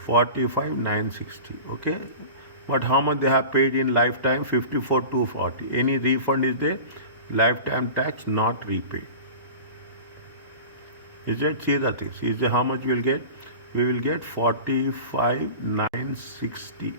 45,960. Okay. But how much they have paid in lifetime? 54,240. Any refund is there? Lifetime tax not repaid. Is that? See the thing. See how much we will get? We will get 45,960.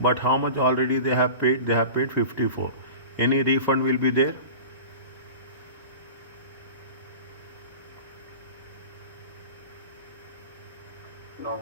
But how much already they have paid? They have paid 54. Any refund will be there? No.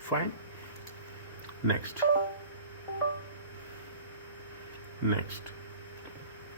Fine. Next.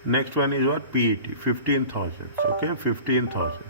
Next one is what? PET. 15,000. Okay, 15,000.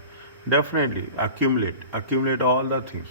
Definitely accumulate all the things.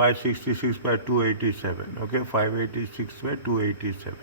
566 by 287. Okay, 586 by 287.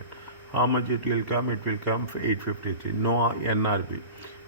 How much it will come? It will come for 853. No NRB,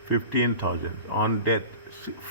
15,000. On death,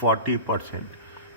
40%.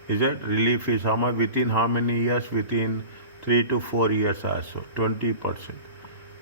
Is it? Relief is how much? Within how many years? Within 3 to 4 years also. 20%.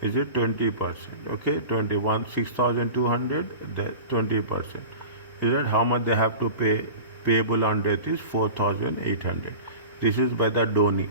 Is it 20%? Okay, 21, 6,200, 20%. Is it? How much they have to pay? Payable on death is 4,800. This is by the donee.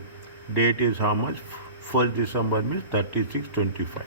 Date is how much? 1st December means 3625.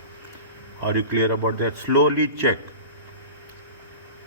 Are you clear about that? Slowly check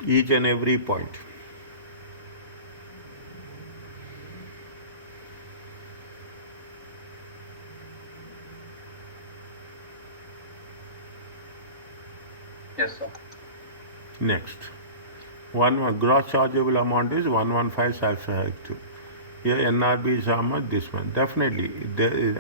each and every point. Yes, sir. Next. One gross chargeable amount is 115 self-effective. Here NRB is how much? This one. Definitely.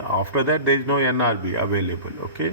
After that there is no NRB available. Okay.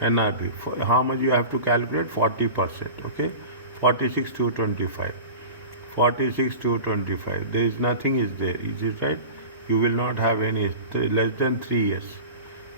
NRB. How much you have to calculate? 40%. Okay. 46,225. 46,225. There is nothing is there. Is it right? You will not have any less than 3 years.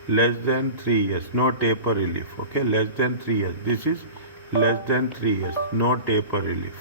Less than 3 years. No taper relief. Okay. Less than 3 years. This is less than 3 years. No taper relief.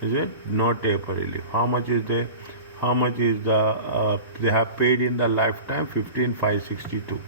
Is it? No taper relief. How much is there? How much is the they have paid in the lifetime? 15,562.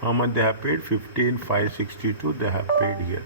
How much they have paid? 15,562 they have paid here.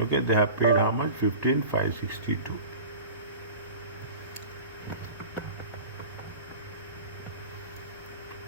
Okay, they have paid how much? 15,562.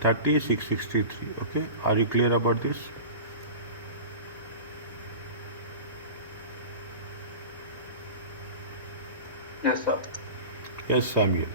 $30,663. Okay, are you clear about this? Yes, sir. Yes, Samuel.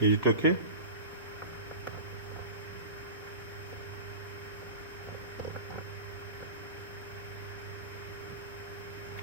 Is it okay?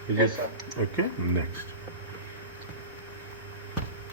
Yes, sir. Okay, next.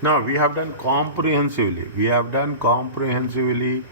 Now we have done comprehensively. We have done comprehensively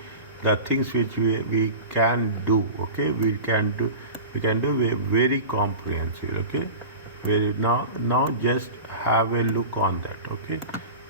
the things which we can do. Okay, we can do very comprehensive. Okay, now just have a look on that. Okay,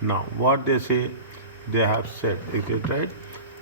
now what they say, they have said. Is it right?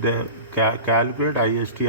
They calculate IST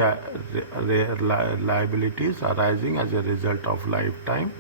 liabilities arising as a result of lifetime.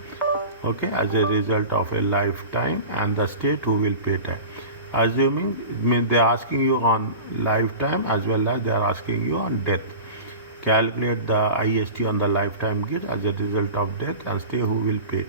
Okay, as a result of a lifetime, and the state who will pay tax. Assuming, they are asking you on lifetime as well as they are asking you on death. Calculate the IST on the lifetime gift as a result of death and state who will pay.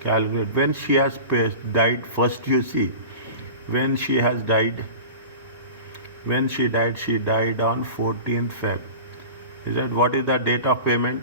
Calculate when she has died. First, you see, when she has died. When she died on 14th Feb. Is that what is the date of payment?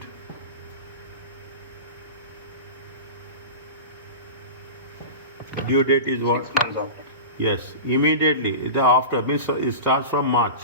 Due date is what? 6 months after. Yes, immediately. The after means it starts from March.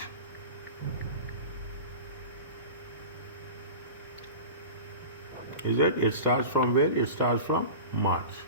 Is it? It starts from where? It starts from March.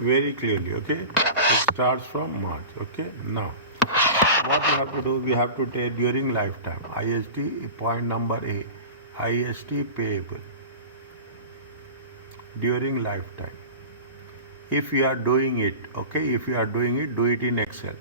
Very clearly, okay? It starts from March, okay? Now, what we have to do, we have to take during lifetime. IST, point number A, IST payable during lifetime. If you are doing it, okay, if you are doing it, do it in Excel.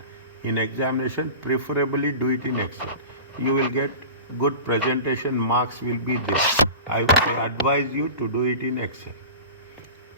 In examination, preferably do it in Excel. You will get good presentation, marks will be there. I advise you to do it in Excel.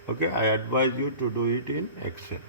Okay, I advise you to do it in Excel.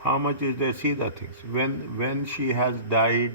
How much is there? See the things. When she has died,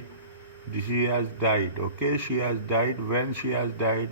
okay, she has died. When she has died,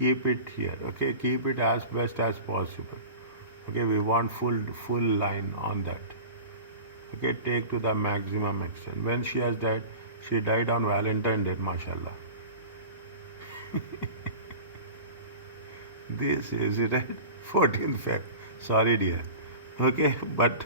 keep it here, okay, keep it as best as possible. Okay, we want full line on that. Okay, take to the maximum extent. When she has died, she died on Valentine's Day, mashallah. This is it right? 14th Feb. Sorry, dear. Okay, but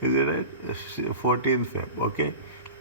is it right? 14th Feb. Okay.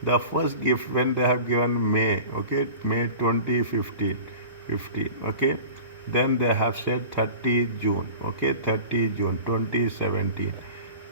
The first gift when they have given May, okay, May 2015, 15, okay. Then they have said 30 June, okay, 30 June 2017.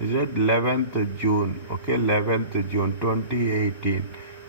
Is it 11th June, okay, 11th June 2018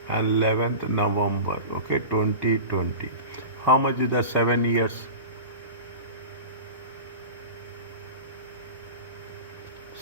and 11th November, okay, 2020. How much is the 7 years?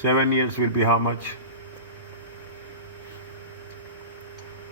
7 years will be how much?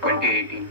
2018.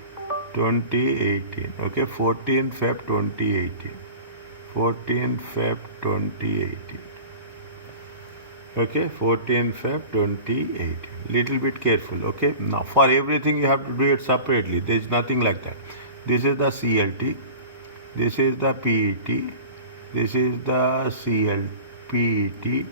2018. Okay, 14th Feb 2018. 14th Feb 2018. Okay, 14th Feb 2018. Little bit careful. Okay, now for everything you have to do it separately. There is nothing like that. This is the CLT. This is the PET. This is the PET.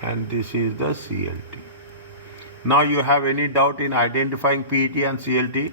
And this is the CLT. Now you have any doubt in identifying PET and CLT?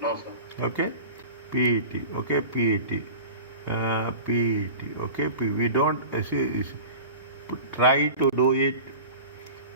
No, sir. Okay, PET. Okay, PET. PET. Okay, we don't try to do it.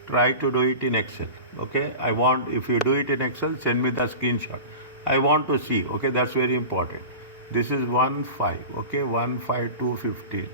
Try to do it in Excel. Okay, I want, if you do it in Excel, send me the screenshot. I want to see. Okay, that's very important. This is 1/5. Okay, 1/5/215.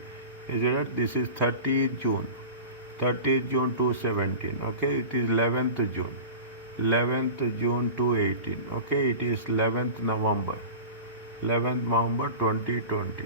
Is it right? This is 30 June. 30 June 2017. Okay, it is 11th June. 11th June 2018. Okay, it is 11th November. 11th November 2020.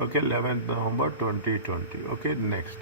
Okay, 11th November 2020. Okay, next.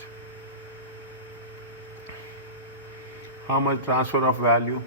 How much transfer of value?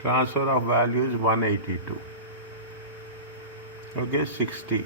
Transfer of value is 182. Okay, 60.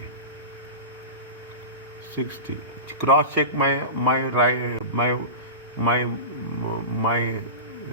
60. Cross check my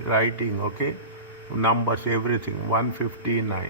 writing. Okay, numbers, everything. 159.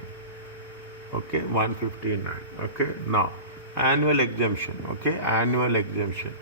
Okay, 159. Okay, now annual exemption. Okay, annual exemption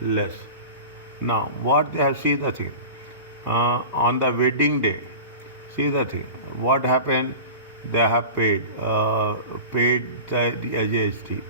less. Now what they have, see the thing, on the wedding day, see the thing, what happened, they have paid the GST.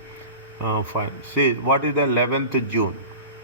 Fine. See, what is the 11th June?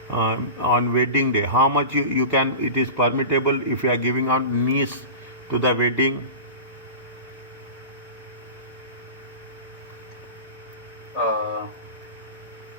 On wedding day, how much you can, it is permittable if you are giving out niece to the wedding?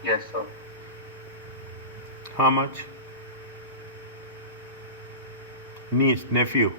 Yes, sir. How much? Niece, nephew.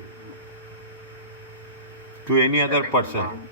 To any other person.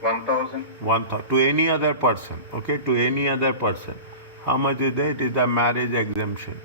1,000. 1,000. To any other person. Okay, to any other person. How much is that? It is the marriage exemption.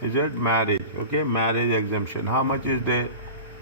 Is it marriage? Okay, marriage exemption. How much is the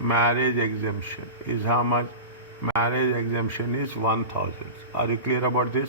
marriage exemption? Is how much? Marriage exemption is 1,000. Are you clear about this?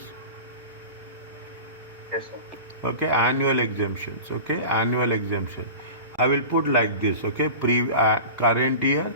Yes, sir. Okay, annual exemptions. Okay, annual exemption. I will put like this. Okay, current year,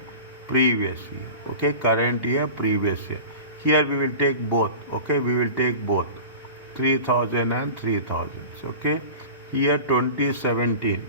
previous year. Okay, current year, previous year. Here we will take both. Okay, we will take both. 3,000 and 3,000. Okay, here 2017.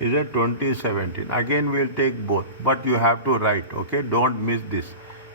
Is it 2017? Again we will take both, but you have to write. Okay, don't miss this.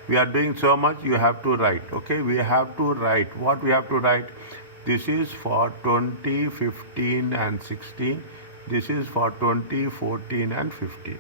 We are doing so much, you have to write. Okay, we have to write. What we have to write? This is for 2015 and 16. This is for 2014 and 15.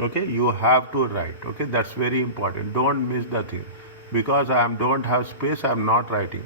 Okay, you have to write. Okay, that's very important. Don't miss the thing. Because I don't have space, I am not writing.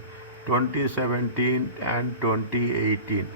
2017 and 2018.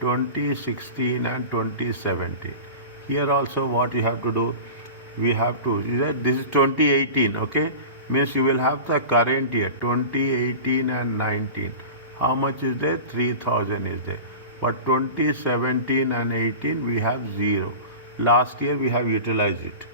2016 and 2017. Here also what you have to do, we have to, this is 2018, okay? Means you will have the current year, 2018 and 19. How much is there? 3,000 is there. But 2017 and 18 we have 0. Last year we have utilized it.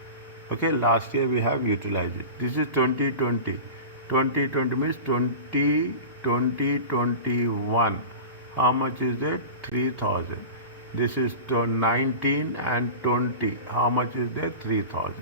Okay, last year we have utilized it. This is 2020. 2020 means 2021. How much is that? 3,000. This is 19 and 20. How much is there? 3,000.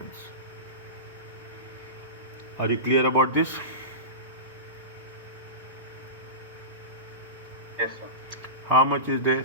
Are you clear about this? Yes, sir. How much is there?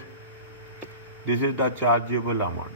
This is the chargeable amount.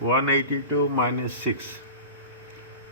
182 minus 6.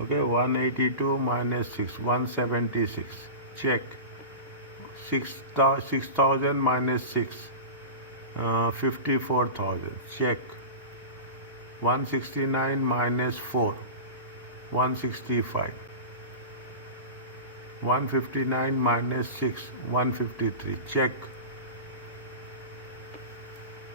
Okay, 182 minus 6, 176. Check. 6,000 minus 6, 54,000. Check. 169 minus 4, 165. 159 minus 6, 153. Check.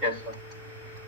Yes, sir.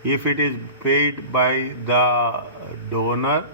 If it is paid by the donor,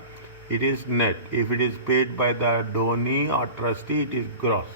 it is net. If it is paid by the donee or trustee, it is gross.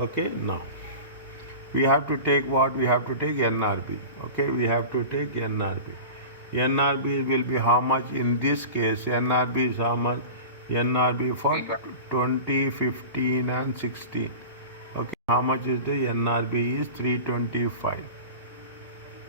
Okay, now we have to take what? We have to take NRB. Okay, we have to take NRB. NRB will be how much in this case? NRB is how much? NRB for 20, 15 and 16. Okay, how much is the NRB? Is 325.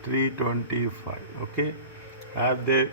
325. Okay, have they,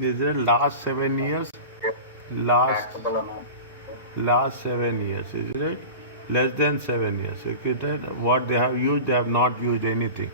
is there last 7 years? Last Taxable amount. last 7 years, is it? Less than 7 years. Okay, that what they have used, they have not used anything.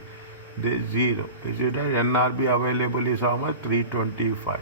They zero. Is it right? NRB available is how much? 325.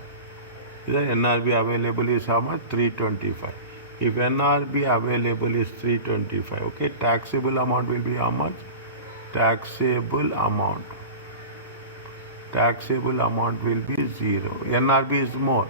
Is that NRB available is how much? 325. If NRB available is 325, okay, taxable amount will be how much? Taxable amount. Taxable amount will be zero. NRB is more.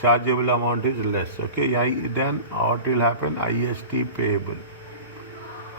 Chargeable amount is less. Okay, then what will happen? IST payable.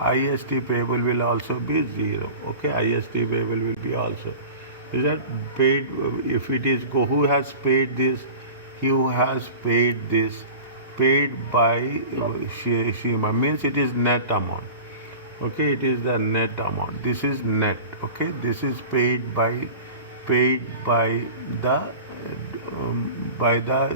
IST payable will also be zero. Okay, IST payable will be also. Is that paid? If it is who has paid this? Who has paid this? Paid by Shima means it is net amount. Okay, it is the net amount. This is net. Okay, this is paid by the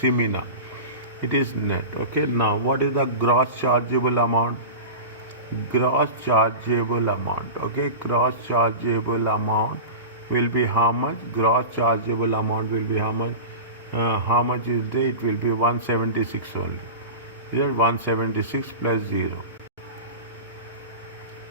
semina. It is net. Okay, now what is the gross chargeable amount? Gross chargeable amount. Okay, gross chargeable amount will be how much? Gross chargeable amount will be how much? How much is there? It will be 176 only. Is it 176 plus 0?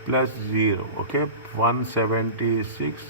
Plus 0. Okay, 176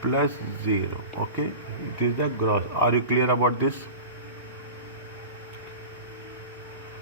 plus 0. Okay, it is the gross. Are you clear about this?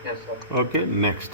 Yes, sir. Okay, next.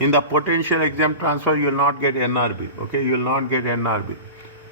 In the potential exempt transfer, you will not get NRB. Okay, you will not get NRB.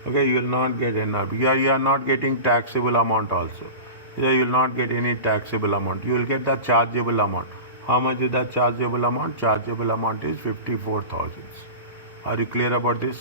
Okay, you will not get NRB. You are not getting taxable amount also. You will not get any taxable amount. You will get the chargeable amount. How much is the chargeable amount? Chargeable amount is 54,000. Are you clear about this?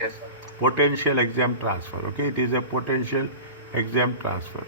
Yes, sir. Potential exempt transfer. Okay, it is a potential exempt transfer.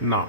Now,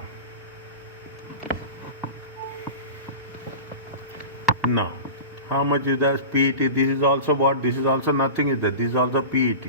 how much is the PET? This is also what? This is also nothing, is that? This is also PET.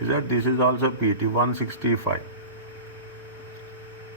Is that? This is also PET 165.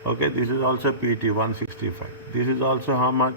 Okay, this is also PET 165. This is also how much?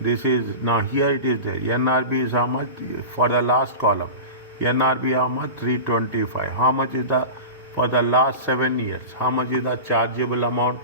This is, now here it is there. NRB is how much? For the last column. NRB how much? 325. How much is the, for the last 7 years? How much is the chargeable amount?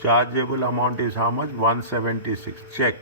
Chargeable amount is how much? 176. Check.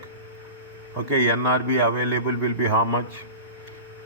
Okay, NRB available will be how much?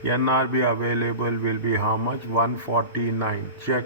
NRB available will be how much? 149. Check.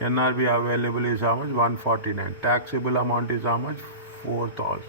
NRB available is how much? 149. Taxable amount is how much? 4,000.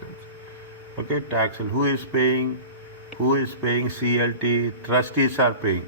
Okay, taxable. Who is paying? Who is paying CLT? Trustees are paying.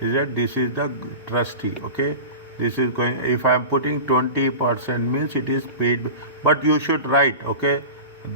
Is that? This is the trustee. Okay, this is going. If I am putting 20% means it is paid, but you should write. Okay,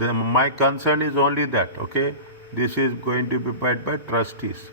my concern is only that. Okay, this is going to be paid by trustees.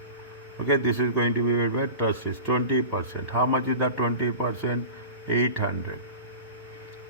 Okay, this is going to be paid by trustees. 20%. How much is the 20%? 800.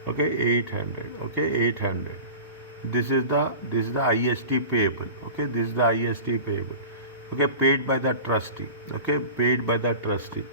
Okay, 800. Okay, 800. This is the IST payable. Okay, this is the IST payable. Okay, paid by the trustee. Okay, paid by the trustee.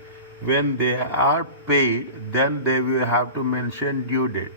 When they are paid, then they will have to mention due date.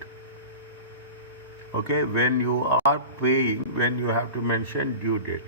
Okay, when you are paying, when you have to mention due date.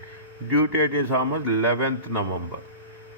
Due date is how much? 11th November.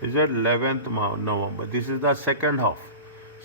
Is it 11th November? This is the second half,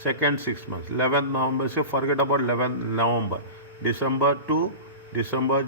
second 6 months. 11th November, so forget about 11th November. December to December,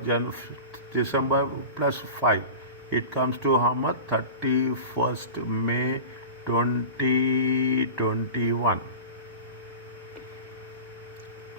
December plus 5. It comes to how much? 31st May 2021.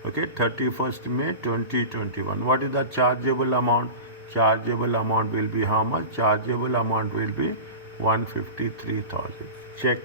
Okay, 31st May 2021. What is the chargeable amount? Chargeable amount will be how much? Chargeable amount will be 153,000. Check.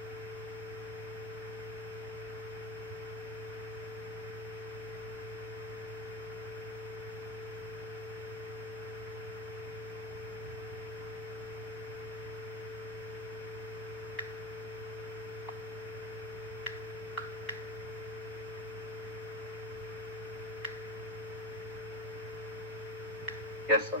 Yes, sir.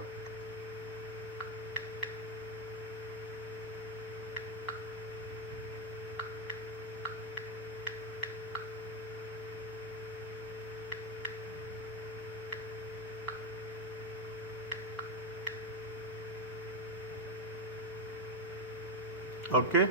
Okay.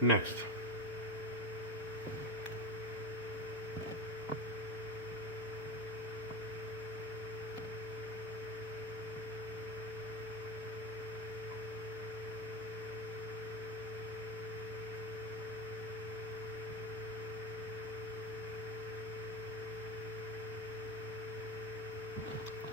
Next.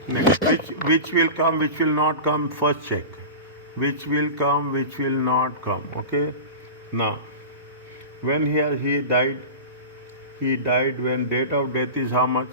Next, which will come, which will not come, first check. Which will come, which will not come. Okay. Now, when he died when date of death is how much?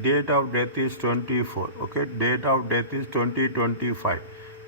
Date of death is 24. Okay. Date of death is 2025.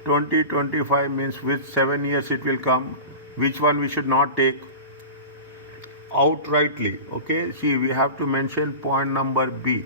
2025 means with 7 years it will come. Which one we should not take? Outrightly. Okay. See, we have to mention point number B.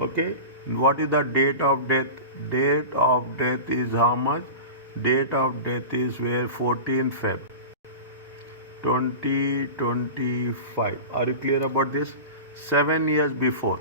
Okay, what is the date of death? Date of death is how much? Date of death is where 14th Feb 2025. Are you clear about this? 7 years before.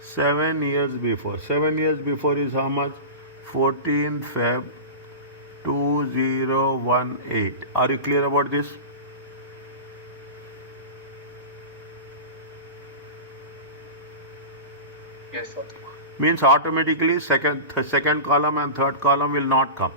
7 years before. 7 years before is how much? 14th Feb 2018. Are you clear about this? Yes, sir. Means automatically second column and third column will not come.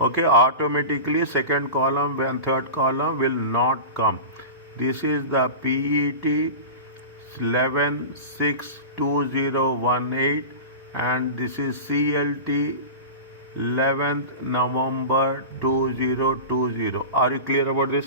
Okay, automatically second column and third column will not come. This is the PET 11/6/2018 and this is CLT 11th November 2020. Are you clear about this?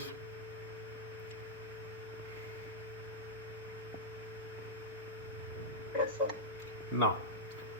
Yes, sir. Now,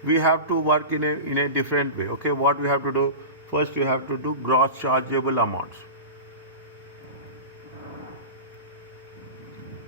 we have to work in a different way. Okay, what we have to do? First, we have to do gross chargeable amounts.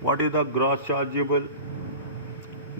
What is the gross chargeable?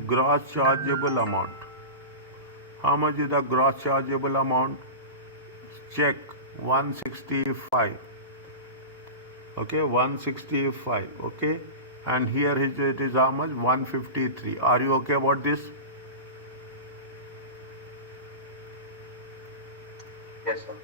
Gross chargeable amount. How much is the gross chargeable amount? Check 165. Okay, 165. Okay, and here it is how much? 153. Are you okay about this? Yes, sir.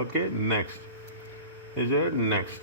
Okay, next. Is it next?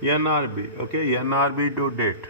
NRB. Okay, NRB to date.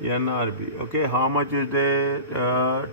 NRB. Okay, how much is there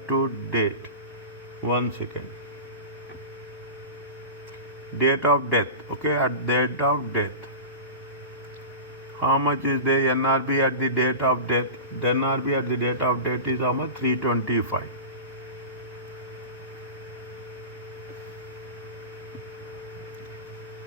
to date? 1 second. Date of death. Okay, at date of death. How much is the NRB at the date of death? The NRB at the date of death is how much? 325.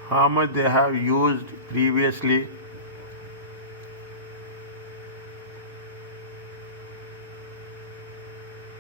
How much they have used previously?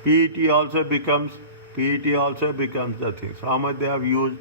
PET also becomes the things. How much they have used?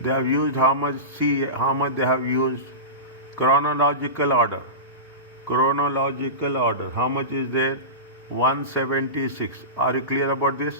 They have used how much? See how much they have used. Chronological order. Chronological order. How much is there? 176. Are you clear about this?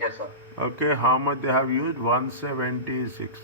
Yes, sir. Okay, how much they have used? 176.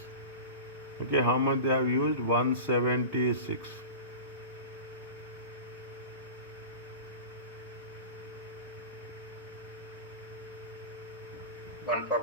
Okay, how much they have used? 176.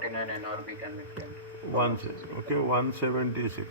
NRB can be claimed. Okay, 176.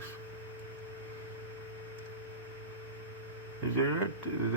Is it? Is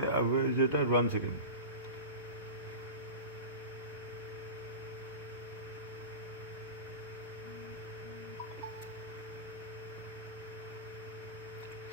it at 1 second?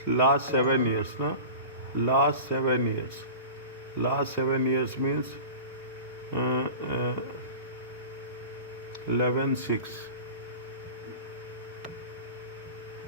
Last 7 years, no? Last 7 years. Last 7 years means 11/6.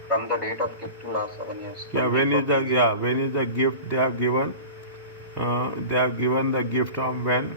From the date of gift to last 7 years. Yeah, when is the gift they have given? They have given the gift on when?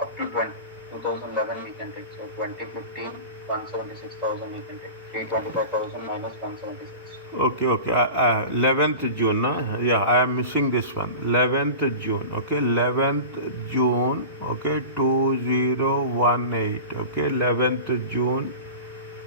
Up to 2011 we can take. So 2015, 176,000 we can take. 325,000 minus 176. Okay. 11th June, na? Yeah, I am missing this one. 11th June. Okay, 11th June. Okay, 2018. Okay, 11th June.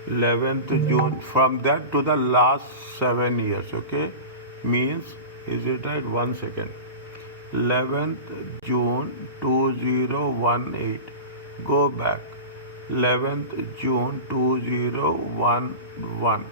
11th June. From that to the last 7 years. Okay, means, is it right? 1 second. 11th June 2018. Go back. 11th June 2011.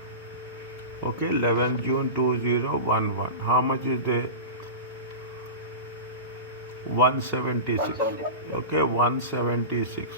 Okay, 11th June 2011. How much is there? 176. Okay, 176.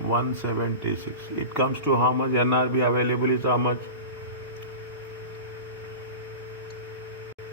176. It comes to how much? NRB available is how much?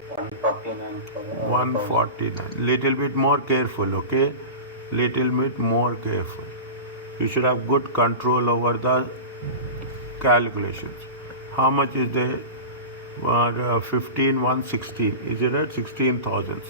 149. 149. Little bit more careful, okay? Little bit more careful. You should have good control over the calculations. How much is there? 116. Is it at 16,000?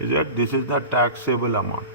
Is it? This is the taxable amount.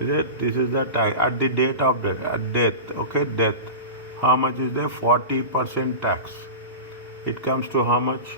Is it? This is the tax at the date of death. At death, okay, death. How much is there? 40% tax. It comes to how much?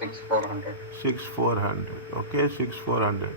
6,400. 6,400. Okay, 6,400.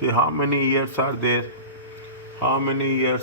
See how many years are there? How many years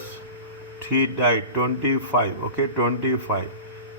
he died? 25. Okay, 25.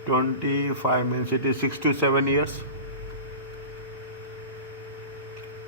25 means it is 6 to 7 years.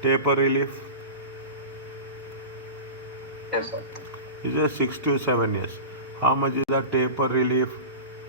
Taper relief. Yes, sir. Is it 6 to 7 years? How much is the taper relief?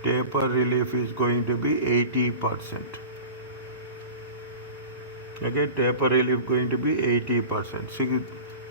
Taper relief is going to be 80%. Okay, taper relief going to be 80%.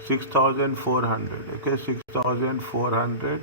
6,400. Okay, 6,400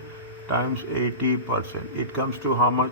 times 80%. It comes to how much?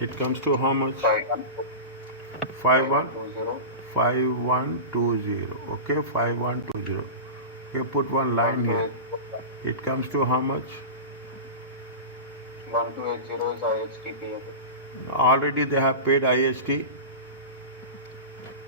It comes to how much? 5120. 5120. Okay, 5120. Okay, put one line here. It comes to how much? 1280 is IHT payable. Already they have paid IST.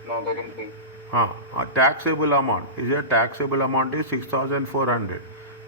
No, they didn't pay. A taxable amount. Is a taxable amount is 6,400.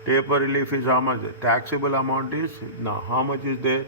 Taper relief is how much? Taxable amount is now how much is there?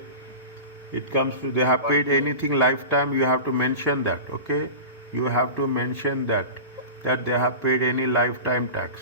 It comes to they have paid anything lifetime. You have to mention that. Okay, you have to mention that they have paid any lifetime tax.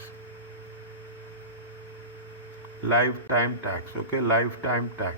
Lifetime tax. Okay, lifetime tax.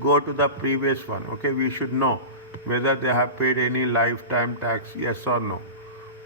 Go to the previous one. Okay, we should know whether they have paid any lifetime tax, yes or no.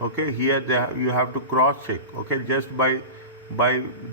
Okay, here you have to cross check. Okay, just by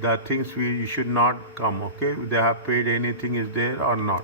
the things we should not come. Okay, they have paid anything is there or not.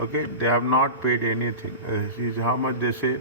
Okay, they have not paid anything. Is how much they say?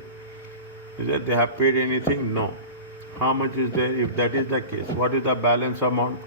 Is that they have paid anything? No. How much is there? If that is the case, what is the balance amount?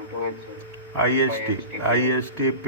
1280. IST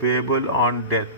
payable on death.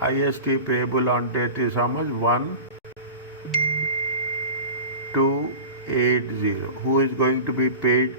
IST payable on death is how much? 1280. Who is going to be paid?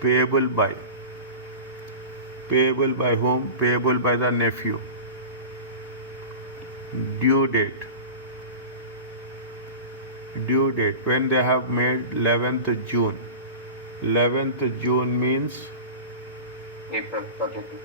Payable by. Payable by whom? Payable by the nephew. Due date. Due date. When they have made 11th June. 11th June means April 32.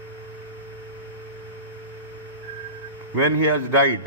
when he has died.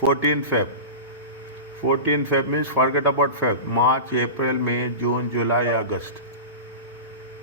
14 Feb. 14 Feb means forget about Feb. March, April, May, June, July, August.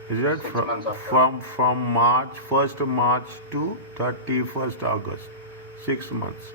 Is that 6 months after. from March 1st March to 31st August? 6 months.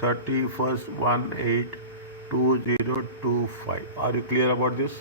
31st 182025. Are you clear about this?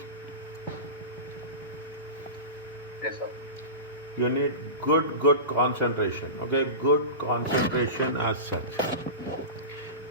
Yes, sir. You need good concentration. Okay, good concentration as such.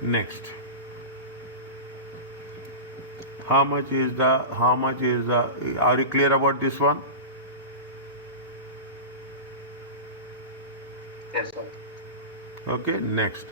Next. How much is the are you clear about this one? Yes, sir. Okay, next.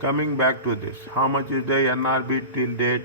Coming back to this. How much is the NRB till date?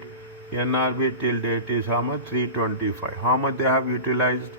NRB till date is how much? 325. How much they have utilized?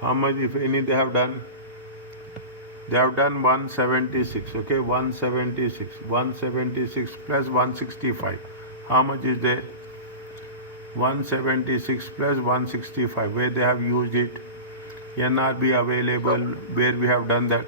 How much, if any, they have done? They have done 176. Okay, 176. 176 plus 165. How much is there? 176 plus 165. Where they have used it? NRB available. Where we have done that?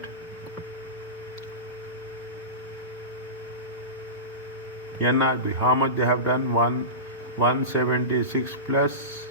NRB. How much they have done? 176 plus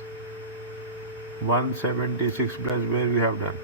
176 plus where we have done?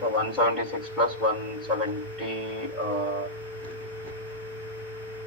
So 176 plus 170,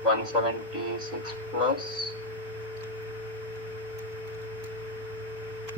176 plus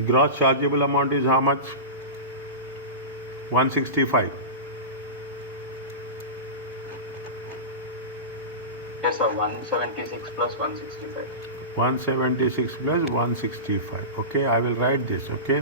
gross chargeable amount is how much? 165. yes, sir. 176 plus 165. 176 plus 165. Okay, I will write this. Okay,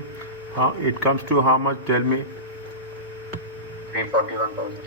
it comes to how much? Tell me. 341,000.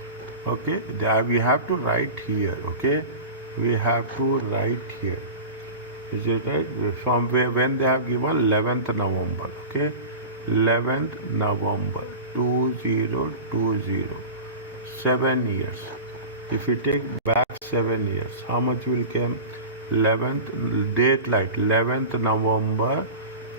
Okay, there we have to write here. Okay, we have to write here. Is it right? From where, when they have given 11th November. Okay, 11th November 2020. 7 years. If you take back 7 years, how much will come? 11th date like 11th November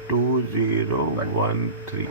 2013.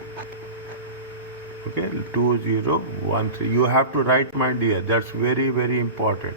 Okay, 2013. You have to write, my dear. That's very important.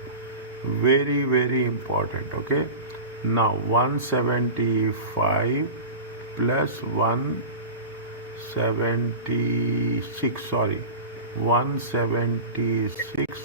Very important. Okay. Now 175 plus 176. Sorry, 176.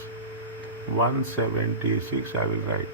176. I will write.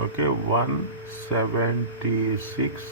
Okay, 176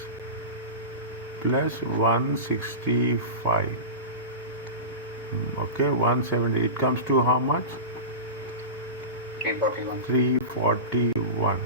plus 165. Okay, 170. It comes to how much? 341. 341.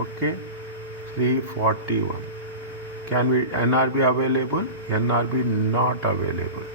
Okay, 341. Can we NRB available? NRB not available.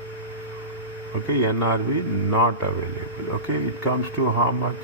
Okay, NRB not available. Okay, it comes to how much?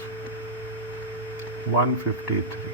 153.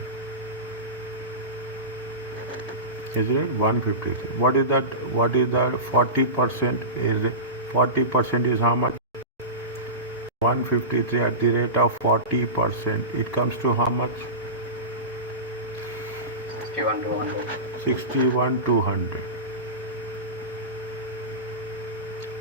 Is it 153? What is that? What is the 40%? 40% is how much? 153 at the rate of 40%. It comes to how much? 61,200. 61,200.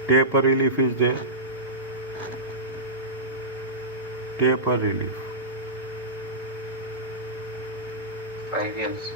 Taper relief is there. Taper relief. 5 years.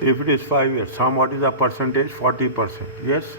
If it is 5 years, what is the percentage? 40%. Yes?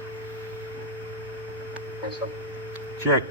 Yes, sir. Check.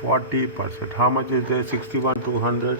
40%. How much is there? 61,200.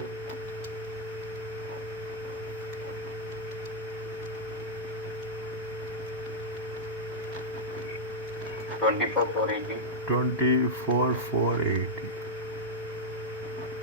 24,480. 24,480.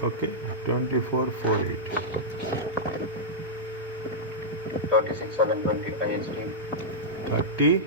Okay, 24,480. 36,720 IST. 30.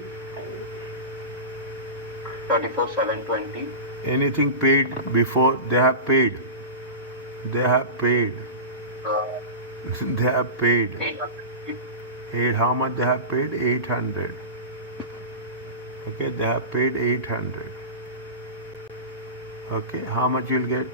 34,720. Anything paid before? They have paid. They have paid. They have paid. 800. How much they have paid? 800. Okay, they have paid 800. Okay, how much you'll get?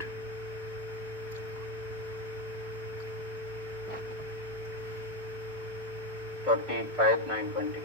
35,920.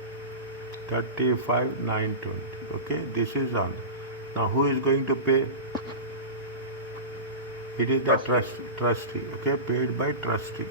35,920. Okay, this is on. Now who is going to pay? It is the trustee. Okay, paid by trustee.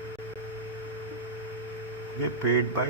Okay, paid by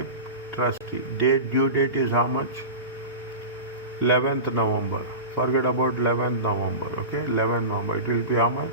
trustee. Due date is how much? 11th November. Forget about 11th November. Okay, 11th November. It will be how much?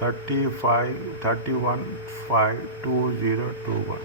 31,52021.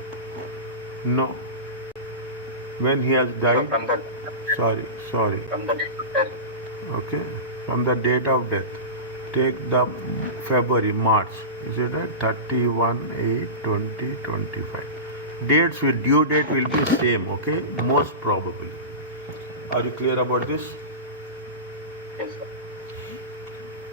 No. When he has So died? from the Sorry. from the date of death. Okay, from the date of death. Take the February, March. Is it right? 31/8/2025. Dates with due date will be same. Okay, most probably. Are you clear about this?